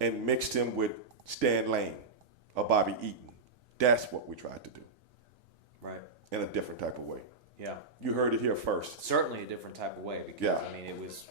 and mixed him with Stan Lane or Bobby Eaton. That's what we tried to do. Right. In a different type of way. Yeah. You heard it here first. Certainly a different type of way because, it was...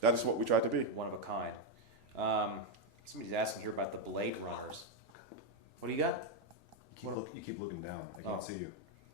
That is what we tried to be. One of a kind. Somebody's asking here about the Blade Runners. What do you got? You keep looking down. I can't see you.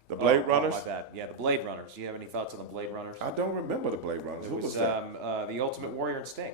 The Blade Runners? Oh, my bad. Yeah, the Blade Runners. Do you have any thoughts on the Blade Runners? I don't remember the Blade Runners. Who was that? The Ultimate Warrior and Sting.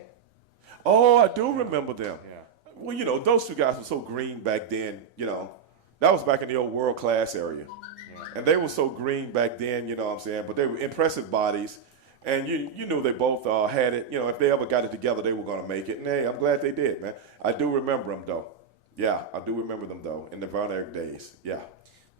Oh, I do remember them. Yeah. Well, those two guys were so green back then, That was back in the old world class area. Yeah. And they were so green back then, you know what I'm saying? But they were impressive bodies. And you knew they both had it. If they ever got it together, they were going to make it. And, hey, I'm glad they did, man. I do remember them, though. Yeah, I do remember them, though, in the Von Erich days. Yeah.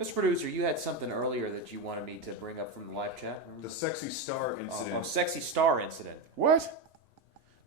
Mr. Producer, you had something earlier that you wanted me to bring up from the live chat. Remember? The Sexy Star incident. Sexy Star incident. What?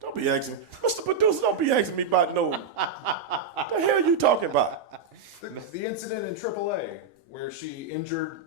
Don't be asking me. Mr. Producer, don't be asking me about no. The hell you talking about? The incident in AAA where she injured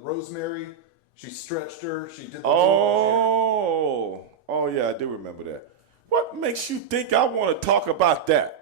Rosemary. She stretched her. She did the Oh, yeah, I do remember that. What makes you think I want to talk about that?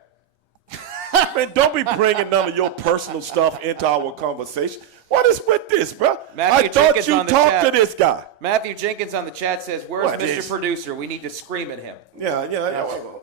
Man, don't be bringing none of your personal stuff into our conversation. What is with this, bro? I thought you talked to this guy. Matthew Jenkins on the chat says, "Where's Mr. Producer? We need to scream at him." Yeah.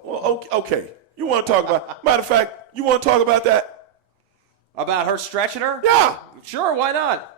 Well, okay. You want to talk about? Matter of fact, you want to talk about that? About her stretching her? Yeah. Sure. Why not?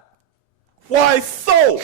Why so?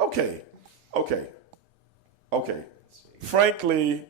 Okay. Frankly,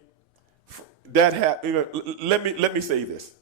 that let me say this.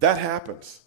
That happens.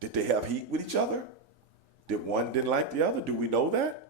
Did they have heat with each other? One didn't like the other. Do we know that?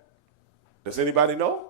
Does anybody know?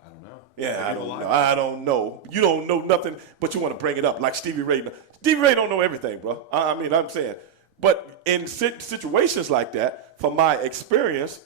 I don't know. Yeah, I don't know. I don't know. You don't know nothing, but you want to bring it up like Stevie Ray. Stevie Ray don't know everything, bro. I mean, I'm saying. But in situations like that, from my experience,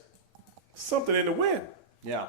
something in the wind. Yeah.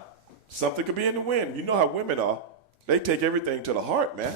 Something could be in the wind. You know how women are. They take everything to the heart, man.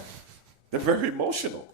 They're very emotional.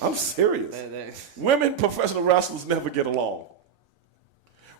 I'm serious. Women professional wrestlers never get along.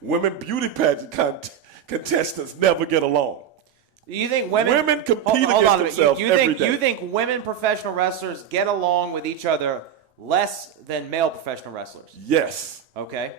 Women beauty pageant contestants never get along. You think women compete against themselves every day. You think women professional wrestlers get along with each other less than male professional wrestlers? Yes. Okay.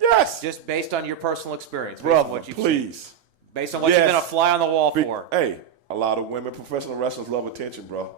Yes. Just based on your personal experience. Brother, what you've please. Seen. Based on what you've been a fly on the wall for. Hey, a lot of women professional wrestlers love attention, bro.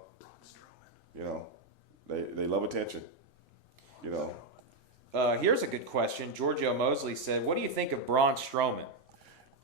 You know, they love attention. You know. Here's a good question. Giorgio Mosley said, what do you think of Braun Strowman?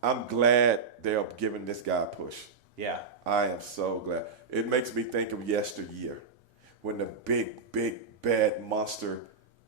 I'm glad they're giving this guy a push. Yeah. I am so glad. It makes me think of yesteryear when the big, bad monster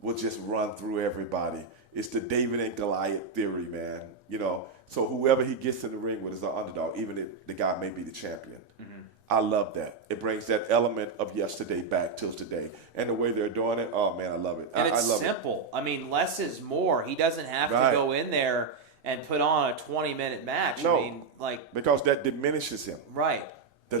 will just run through everybody. It's the David and Goliath theory, man. You know, so whoever he gets in the ring with is the underdog, even if the guy may be the champion. Mm-hmm. I love that. It brings that element of yesterday back till today. And the way they're doing it, oh, man, I love it. And I love simple. I mean, less is more. He doesn't have to go in there and put on a 20-minute match. No, I mean, like, because that diminishes him. Right. The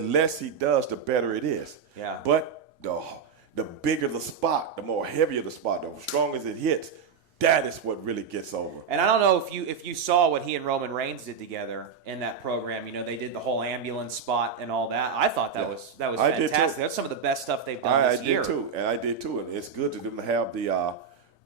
less he does, the better it is. Yeah. But the bigger the spot, the more heavier the spot, the stronger it hits, that is what really gets over. And I don't know if you saw what he and Roman Reigns did together in that program. You know, they did the whole ambulance spot and all that. I thought that was fantastic. That's some of the best stuff they've done this year. I did too. And it's good to them to have the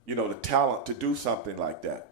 the talent to do something like that.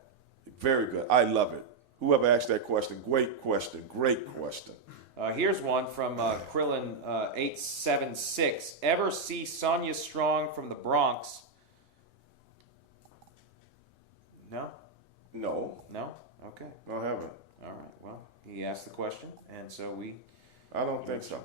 Very good. I love it. Whoever asked that question, great question. Here's one from Krillin 876. Ever see Sonya Strong from the Bronx? No? No. No? Okay. I haven't. All right. Well, he asked the question, and so I don't think so.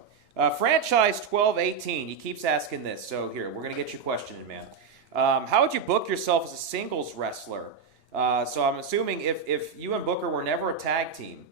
Franchise 1218. He keeps asking this. So here, we're going to get your question in, man. How would you book yourself as a singles wrestler? So I'm assuming if you and Booker were never a tag team,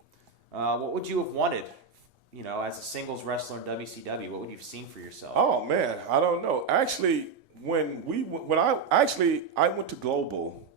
what would you have wanted, as a singles wrestler in WCW? What would you have seen for yourself? Oh, man, I don't know. Actually, I went to Global.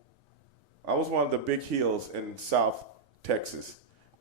I was one of the big heels in South Texas.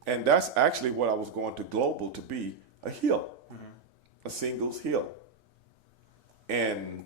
And that's actually what I was going to Global to be, a heel, a singles heel. And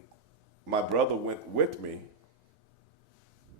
my brother went with me,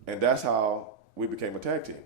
and that's how we became a tag team,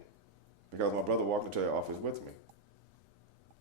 because my brother walked into the office with me.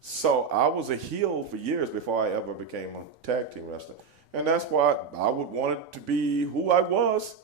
So I was a heel for years before I ever became a tag team wrestler. And that's why I would want it to be who I was,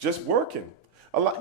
just working. A lot,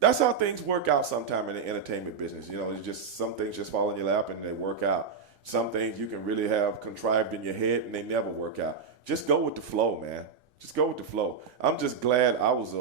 that's how things work out sometime in the entertainment business. It's just some things just fall in your lap and they work out. Some things you can really have contrived in your head and they never work out. Just go with the flow, man. Just go with the flow. I'm just glad I was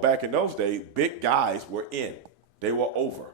back in those days, big guys were in. They were over.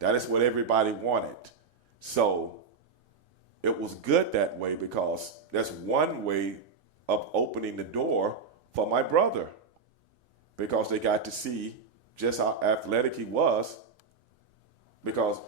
That is what everybody wanted. So it was good that way, because that's one way of opening the door for my brother, because they got to see just how athletic he was, because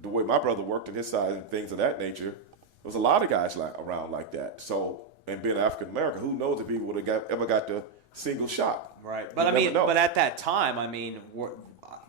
the way my brother worked in his size and things of that nature, there was a lot of guys around like that. So, and being African American, who knows if he would have ever got the single shot. Right. But but at that time,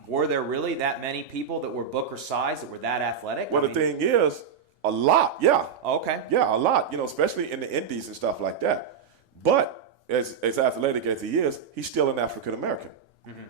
were there really that many people that were Booker size that were that athletic? Well, the thing is, a lot, yeah. Okay. Yeah, a lot, especially in the indies and stuff like that. But as athletic as he is, he's still an African American. Mm-hmm.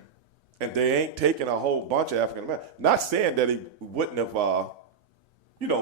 And they ain't taking a whole bunch of African Americans. Not saying that he wouldn't have,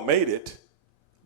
made it,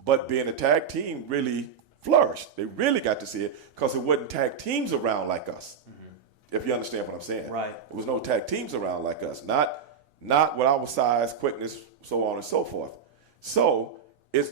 but being a tag team really flourished. They really got to see it because there wasn't tag teams around like us. Mm-hmm. If you understand what I'm saying. Right. There was no tag teams around like us. Not with our size, quickness, so on and so forth. So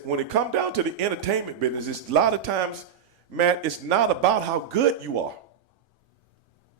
when it comes down to the entertainment business, it's a lot of times, Matt, it's not about how good you are.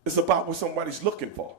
It's about what somebody's looking for.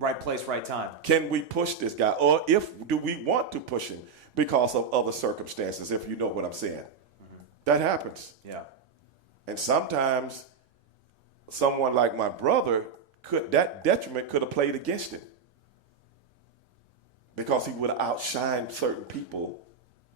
Right place, right time. Can we push this guy? Or do we want to push him because of other circumstances, if you know what I'm saying? Mm-hmm. That happens. Yeah. And sometimes someone like my brother that detriment could have played against him because he would have outshined certain people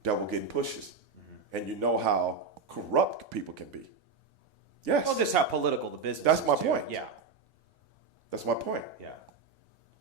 that were getting pushes. Mm-hmm. And you know how corrupt people can be. Yes. Well, just how political the business That's is. my too. point. Yeah. That's my point. Yeah.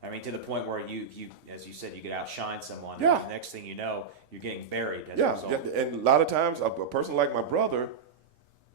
I mean, to the point where you as you said, you could outshine someone. Yeah. And the next thing you know, you're getting buried as a Yeah. result. And a lot of times, a person like my brother,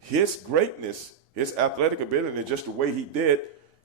his greatness, his athletic ability, and just the way he did,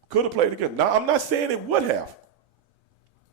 could have played again. Now, I'm not saying it would have,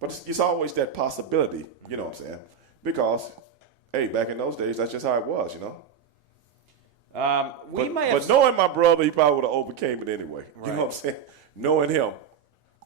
but it's always that possibility, you know what I'm saying? Because, hey, back in those days, that's just how it was, you know? But knowing my brother, he probably would have overcame it anyway. Right. You know what I'm saying? Knowing him.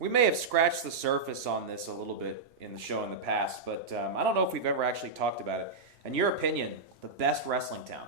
We may have scratched the surface on this a little bit in the show in the past, but I don't know if we've ever actually talked about it. In your opinion, the best wrestling town?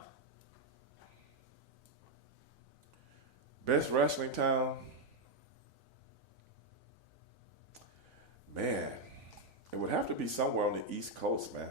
Best wrestling town? Man, it would have to be somewhere on the East Coast, man.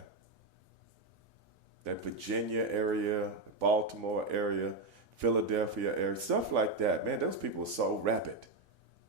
That Virginia area, Baltimore area, Philadelphia area, stuff like that. Man, those people were so rabid.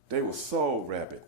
They were so rabid.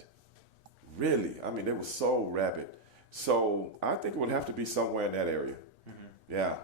Really. I mean, they were so rabid. So I think it would have to be somewhere in that area. Mm-hmm. Yeah.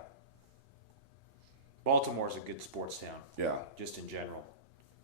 Baltimore's a good sports town. Yeah. Just in general.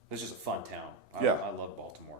It's just a fun town. I love Baltimore.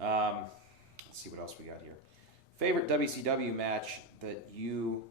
Let's see what else we got here. Favorite WCW match that you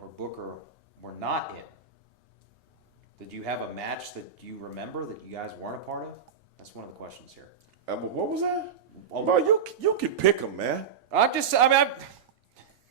or Booker were not in? Did you have a match that you remember that you guys weren't a part of? That's one of the questions here. What was that? Well, you can pick them, man.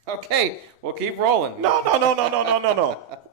Okay, we'll keep rolling. No.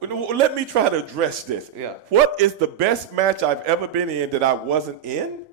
Let me try to address this. Yeah. What is the best match I've ever been in that I wasn't in?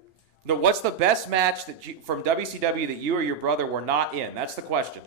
No, what's the best match that from WCW that you or your brother were not in? That's the question.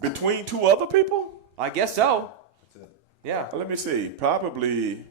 Between two other people? I guess so. That's it. Yeah. Let me see. Probably,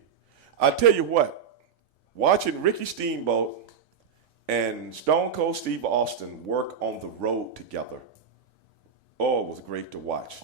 I'll tell you what. Watching Ricky Steamboat and Stone Cold Steve Austin work on the road together. Oh, it was great to watch.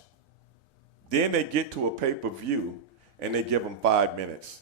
Then they get to a pay-per-view, and they give them 5 minutes.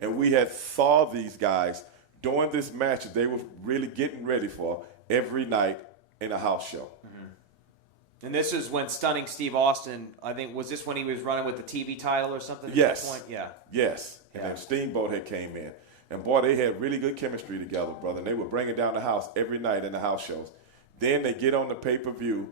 And we had saw these guys doing this match that they were really getting ready for every night in a house show. Mm-hmm. And this is when Stunning Steve Austin, I think, was this when he was running with the TV title or something at Yes. that point? Yeah. Yes. And then Steamboat had came in. And, boy, they had really good chemistry together, brother. And they would bring it down the house every night in the house shows. Then they get on the pay-per-view.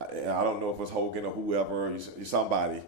I don't know if it was Hogan or whoever. Somebody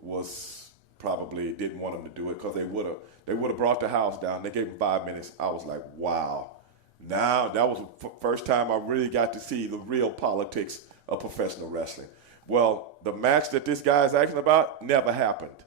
was probably didn't want them to do it because they would have brought the house down. They gave them 5 minutes. I was like, wow. Now, that was the first time I really got to see the real politics of professional wrestling. Well, the match that this guy is asking about never happened,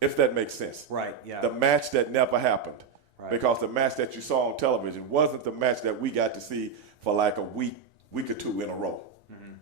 if that makes sense. Right, yeah. The match that never happened. Right. Because the match that you saw on television wasn't the match that we got to see for like a week or two in a row. Mm-hmm.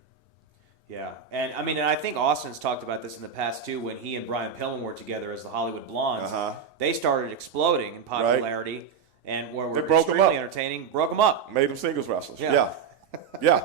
Yeah. And I think Austin's talked about this in the past too when he and Brian Pillman were together as the Hollywood Blondes. Uh-huh. They started exploding in popularity. Right. And were extremely entertaining. Broke them up. Made them singles wrestlers. Yeah. Yeah.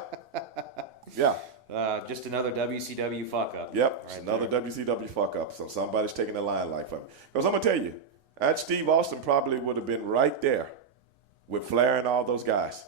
Just another WCW fuck up. Yep. Right Another WCW fuck up. So somebody's taking the limelight from me. Because I'm going to tell you, that Steve Austin probably would have been right there with Flair and all those guys.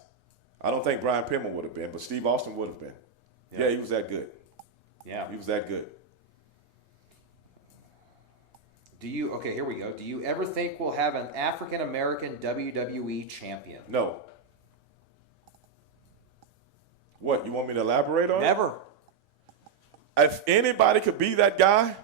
I don't think Brian Pillman would have been, but Steve Austin would have been. Yeah, he was that good. Yeah. He was that good. Okay, here we go. Do you ever think we'll have an African-American WWE champion? No. What, you want me to elaborate on it? Never. If anybody could be that guy,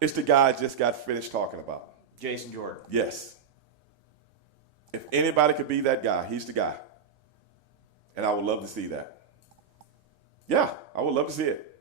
it's the guy I just got finished talking about. Jason Jordan. Yes. If anybody could be that guy, he's the guy. And I would love to see that. Yeah, I would love to see it.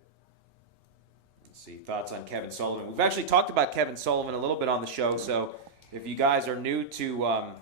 Let's see, thoughts on Kevin Sullivan. We've actually talked about Kevin Sullivan a little bit on the show, so if you guys are new to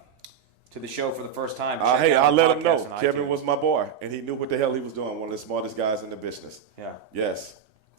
the show for the first time, check hey, out I'll the let him know. podcast on Kevin iTunes. was my boy, and he knew what the hell he was doing, one of the smartest guys in the business. Yeah. Yes.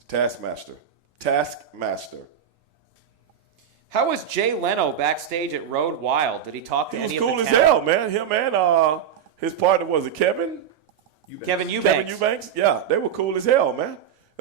Taskmaster. How was Jay Leno backstage at Road Wild? Did he talk to any of the He was talent? cool as hell, man. Him and his partner, was it Kevin? Kevin Eubanks. Kevin Eubanks? Yeah, they were cool as hell, man.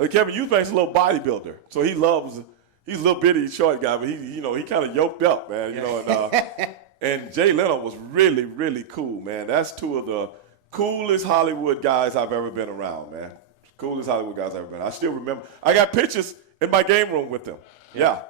Kevin Eubanks is a little bodybuilder, so he's a little bitty short guy, but he kind of yoked up, man. You know, and And Jay Leno was really, really cool, man. That's two of the coolest Hollywood guys I've ever been around, man. Coolest Hollywood guys I've ever been. I still remember. I got pictures in my game room with them. Yeah.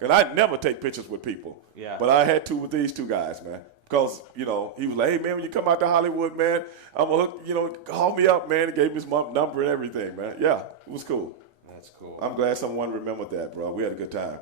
And I never take pictures with people. Yeah. But I had two with these two guys, man. Because, he was like, hey, man, when you come out to Hollywood, man, I'm going to, call me up, man. He gave me his number and everything, man. Yeah, it was cool. That's cool. I'm glad someone remembered that, bro. We had a good time.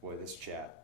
Boy, this chat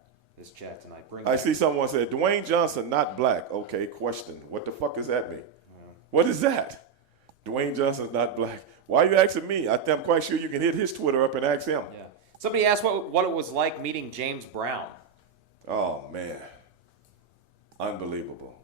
tonight. I see someone said, Dwayne Johnson, not black. Okay, question. What the fuck does that mean? What is that? Dwayne Johnson's not black. Why are you asking me? I'm quite sure you can hit his Twitter up and ask him. Yeah. Somebody asked what it was like meeting James Brown. Oh, man. Unbelievable.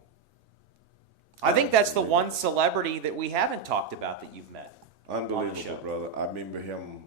I think that's the one celebrity that we haven't talked about that you've met. Unbelievable, brother. I remember him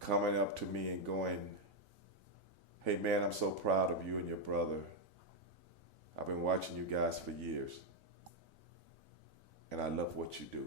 coming up to me and going, hey, man, I'm so proud of you and your brother. I've been watching you guys for years, and I love what you do.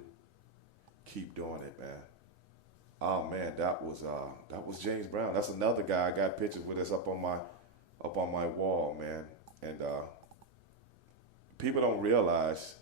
Keep doing it, man. Oh, man, that was James Brown. That's another guy I got pictures with us up on my wall, man. And people don't realize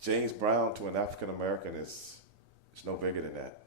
James Brown to an African American is no bigger than that.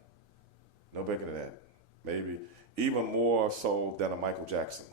No bigger than that. Maybe even more so than a Michael Jackson,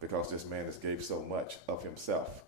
because this man has gave so much of himself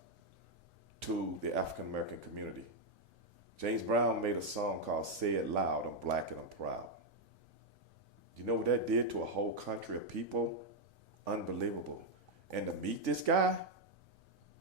to the African American community. James Brown made a song called Say It Loud, I'm Black and I'm Proud. You know what that did to a whole country of people? Unbelievable. And to meet this guy,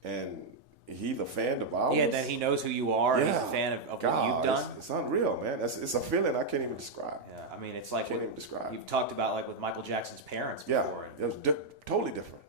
and he's a fan of ours. Yeah, that he knows who you are, and he's a fan of what you've done. It's unreal, man. It's a feeling I can't even describe. Yeah, I mean, it's like can't even describe. You've talked about, like with Michael Jackson's parents before. Yeah, it was totally different.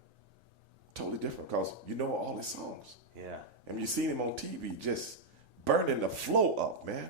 Totally different, because you know all his songs. Yeah. And you seen him on TV just burning the flow up, man.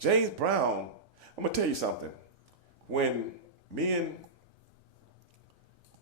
James Brown, I'm going to tell you something. When me and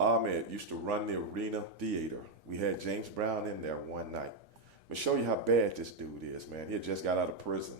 Ahmed used to run the Arena Theater, we had James Brown in there one night. I'm going to show you how bad this dude is, man. He had just got out of prison.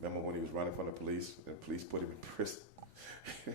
Remember when he was running from the police, and the police put him in prison? He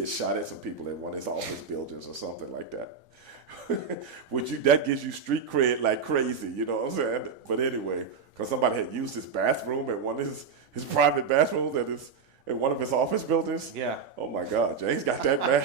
had shot at some people at one of his office buildings or something like that. That gives you street cred like crazy, you know what I'm saying? But anyway, because somebody had used his bathroom at one of his private bathrooms at one of his office buildings. Yeah. Oh my God, James got that bad.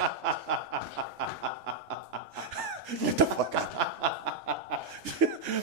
Get the fuck out.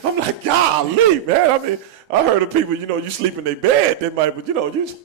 I'm like, golly, man. I mean, I heard of people, you sleep in their bed, they might, but you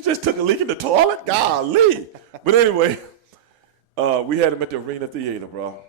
just took a leak in the toilet? Golly. But anyway, we had him at the Arena Theater, bro.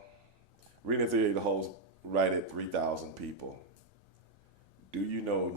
Arena Theater holds right at 3,000 people. Do you know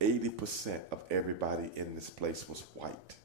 80% of everybody in this place was white?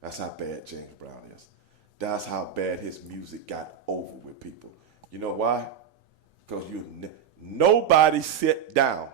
That's how bad James Brown is. That's how bad his music got over with people. You know why? Because nobody sat down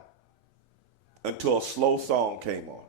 until a slow song came on.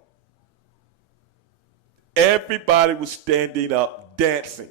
Everybody was standing up, dancing,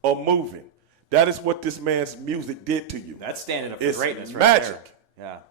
or moving. That is what this man's music did to you. That's standing up for it's greatness, right magic. there.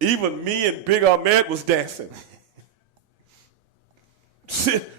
Yeah. Even me and Big Ahmed was dancing.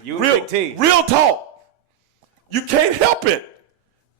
You and Big T. Real talk. You can't help it.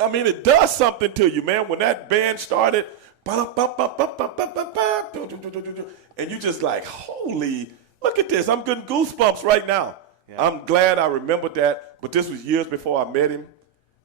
I mean, it does something to you, man. When that band started, and you just like, holy, look at this. I'm getting goosebumps right now. Yeah. I'm glad I remembered that, but this was years before I met him.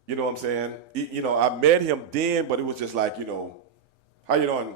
You know what I'm saying? I met him then, but it was just like, how you doing?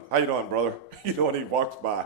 How you doing, brother? When he walks by.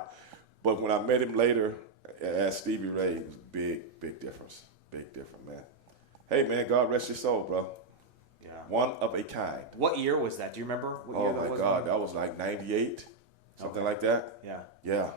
But when I met him later as Stevie Ray, it was big difference. Big difference, man. Hey, man, God rest your soul, bro. Yeah. One of a kind. What year was that? Do you remember what year that was? Oh, my God. That was like 98, something like that. Yeah. Yeah.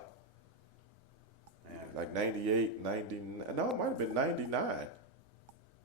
Man. Like 98, 99. No, it might have been 99.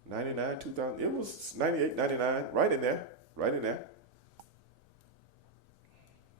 99, 2000. It was 98, 99. Right in there.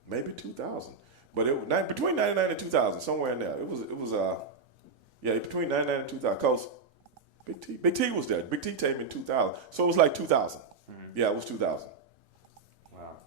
Maybe 2000. But it was between 99 and 2000, somewhere in there. It was between 99 and 2000. Because Big T was there. Big T came in 2000. So it was like 2000. Mm-hmm. Yeah, it was 2000. Wow.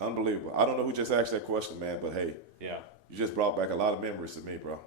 Unbelievable. I don't know who just asked that question, man, but hey. Yeah. You just brought back a lot of memories to me, bro.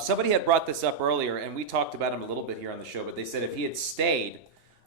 Somebody had brought this up earlier, and we talked about him a little bit here on the show, but they said if he had stayed,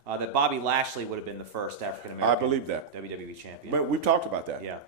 that Bobby Lashley would have been the first African-American I believe that. WWE champion. But we've talked about that. Yeah.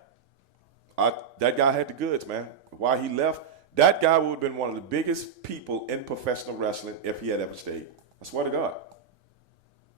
That guy had the goods, man. Why he left, that guy would have been one of the biggest people in professional wrestling if he had ever stayed. I swear to God.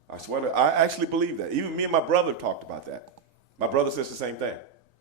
I actually believe that. Even me and my brother talked about that. My brother says the same thing.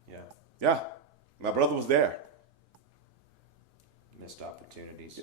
Yeah. Yeah. My brother was there. Missed opportunities.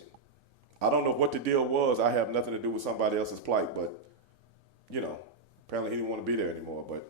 I don't know what the deal was. I have nothing to do with somebody else's plight, but, you know, apparently he didn't want to be there anymore, but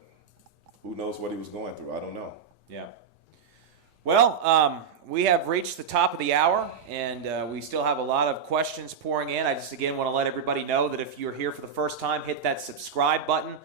who knows what he was going through. I don't know. Yeah. Well, we have reached the top of the hour, and we still have a lot of questions pouring in. I just, again, want to let everybody know that if you're here for the first time, hit that subscribe button,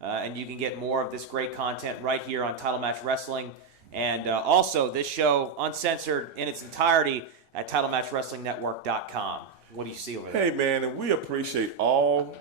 and you can get more of this great content right here on Title Match Wrestling. And also, this show, uncensored in its entirety, at TitleMatchWrestlingNetwork.com. What do you see over there? Hey, man, and we appreciate all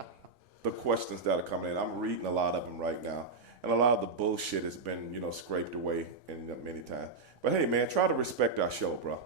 the questions that are coming in. I'm reading a lot of them right now, and a lot of the bullshit has been, scraped away in many times. But, hey, man, try to respect our show, bro.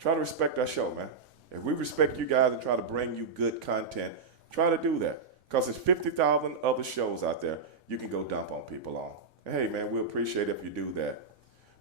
Try to respect our show, man. If we respect you guys and try to bring you good content, try to do that. Because there's 50,000 other shows out there you can go dump on people on. And, hey, man, we appreciate it if you do that.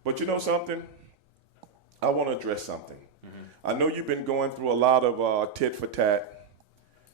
But you know something? I want to address something. I know you've been going through a lot of tit for tat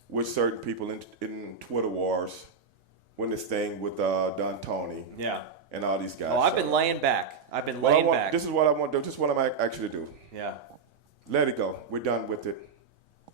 with certain people in Twitter wars when this thing with Don Tony and all these guys. Oh, I've been laying back. Back. This is what I want to do. This is what I'm actually do. Yeah. Let it go. We're done with it.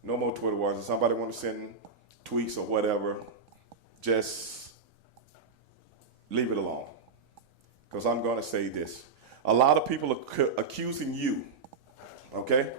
No more Twitter wars. If somebody want to send tweets or whatever, just leave it alone. Because I'm going to say this. A lot of people are accusing you, okay,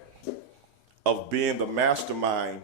of being the mastermind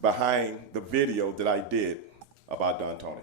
behind the video that I did about Don Tony.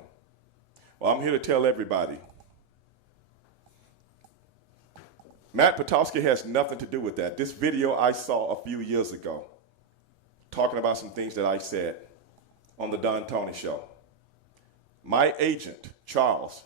Well, I'm here to tell everybody, Matt Topolski has nothing to do with that. This video I saw a few years ago, talking about some things that I said on the Don Tony show. My agent, Charles,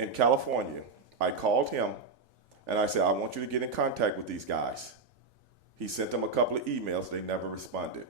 in California, I called him and I said, I want you to get in contact with these guys. He sent them a couple of emails. They never responded.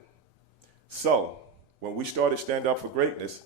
So when we started Stand Up for Greatness,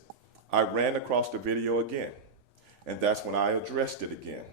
I ran across the video again. And that's when I addressed it again.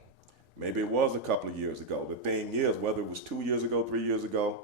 Maybe it was a couple of years ago. The thing is, whether it was 2 years ago, 3 years ago,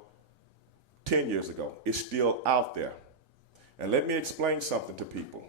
10 years ago, it's still out there. And let me explain something to people.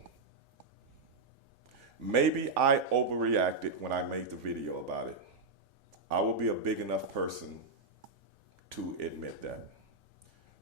Maybe I overreacted when I made the video about it. I will be a big enough person to admit that.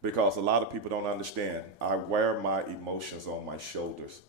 Because a lot of people don't understand. I wear my emotions on my shoulders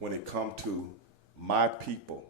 when it comes to my people,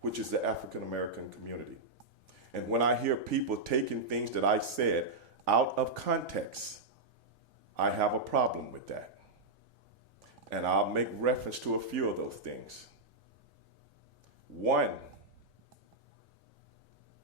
which is the African American community. And when I hear people taking things that I said out of context, I have a problem with that. And I'll make reference to a few of those things. One,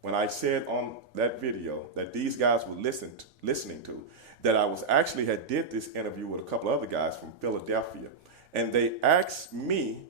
when I said on that video that these guys were listening to, that I was actually did this interview with a couple other guys from Philadelphia, and they asked me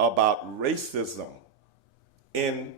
about racism in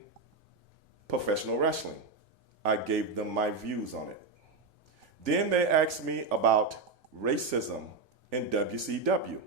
professional wrestling. I gave them my views on it. Then they asked me about racism in WCW.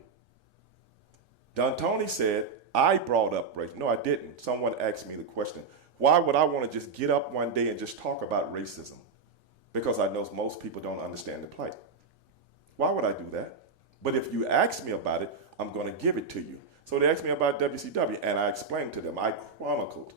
Don Tony said, I brought up race. No, I didn't. Someone asked me the question. Why would I want to just get up one day and just talk about racism? Because I know most people don't understand the plight. Why would I do that? But if you ask me about it, I'm going to give it to you. So they asked me about WCW, and I explained to them. I chronicled.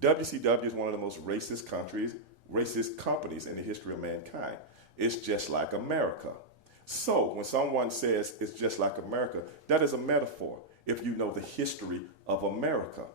WCW is one of the most racist companies in the history of mankind. It's just like America. So when someone says it's just like America, that is a metaphor if you know the history of America.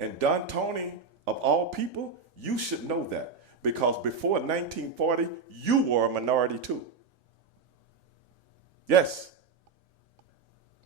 And Don Tony, of all people, you should know that. Because before 1940, you were a minority too. Yes.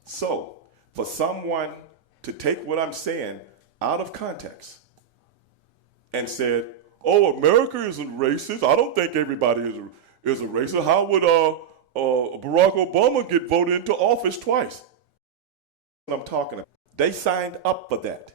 So for someone to take what I'm saying out of context and said, oh, America isn't racist. I don't think everybody is a racist. How would Barack Obama get voted into office twice? What I'm talking about. They signed up for that.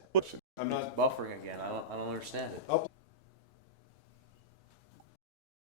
I'm not buffering again. I don't understand it.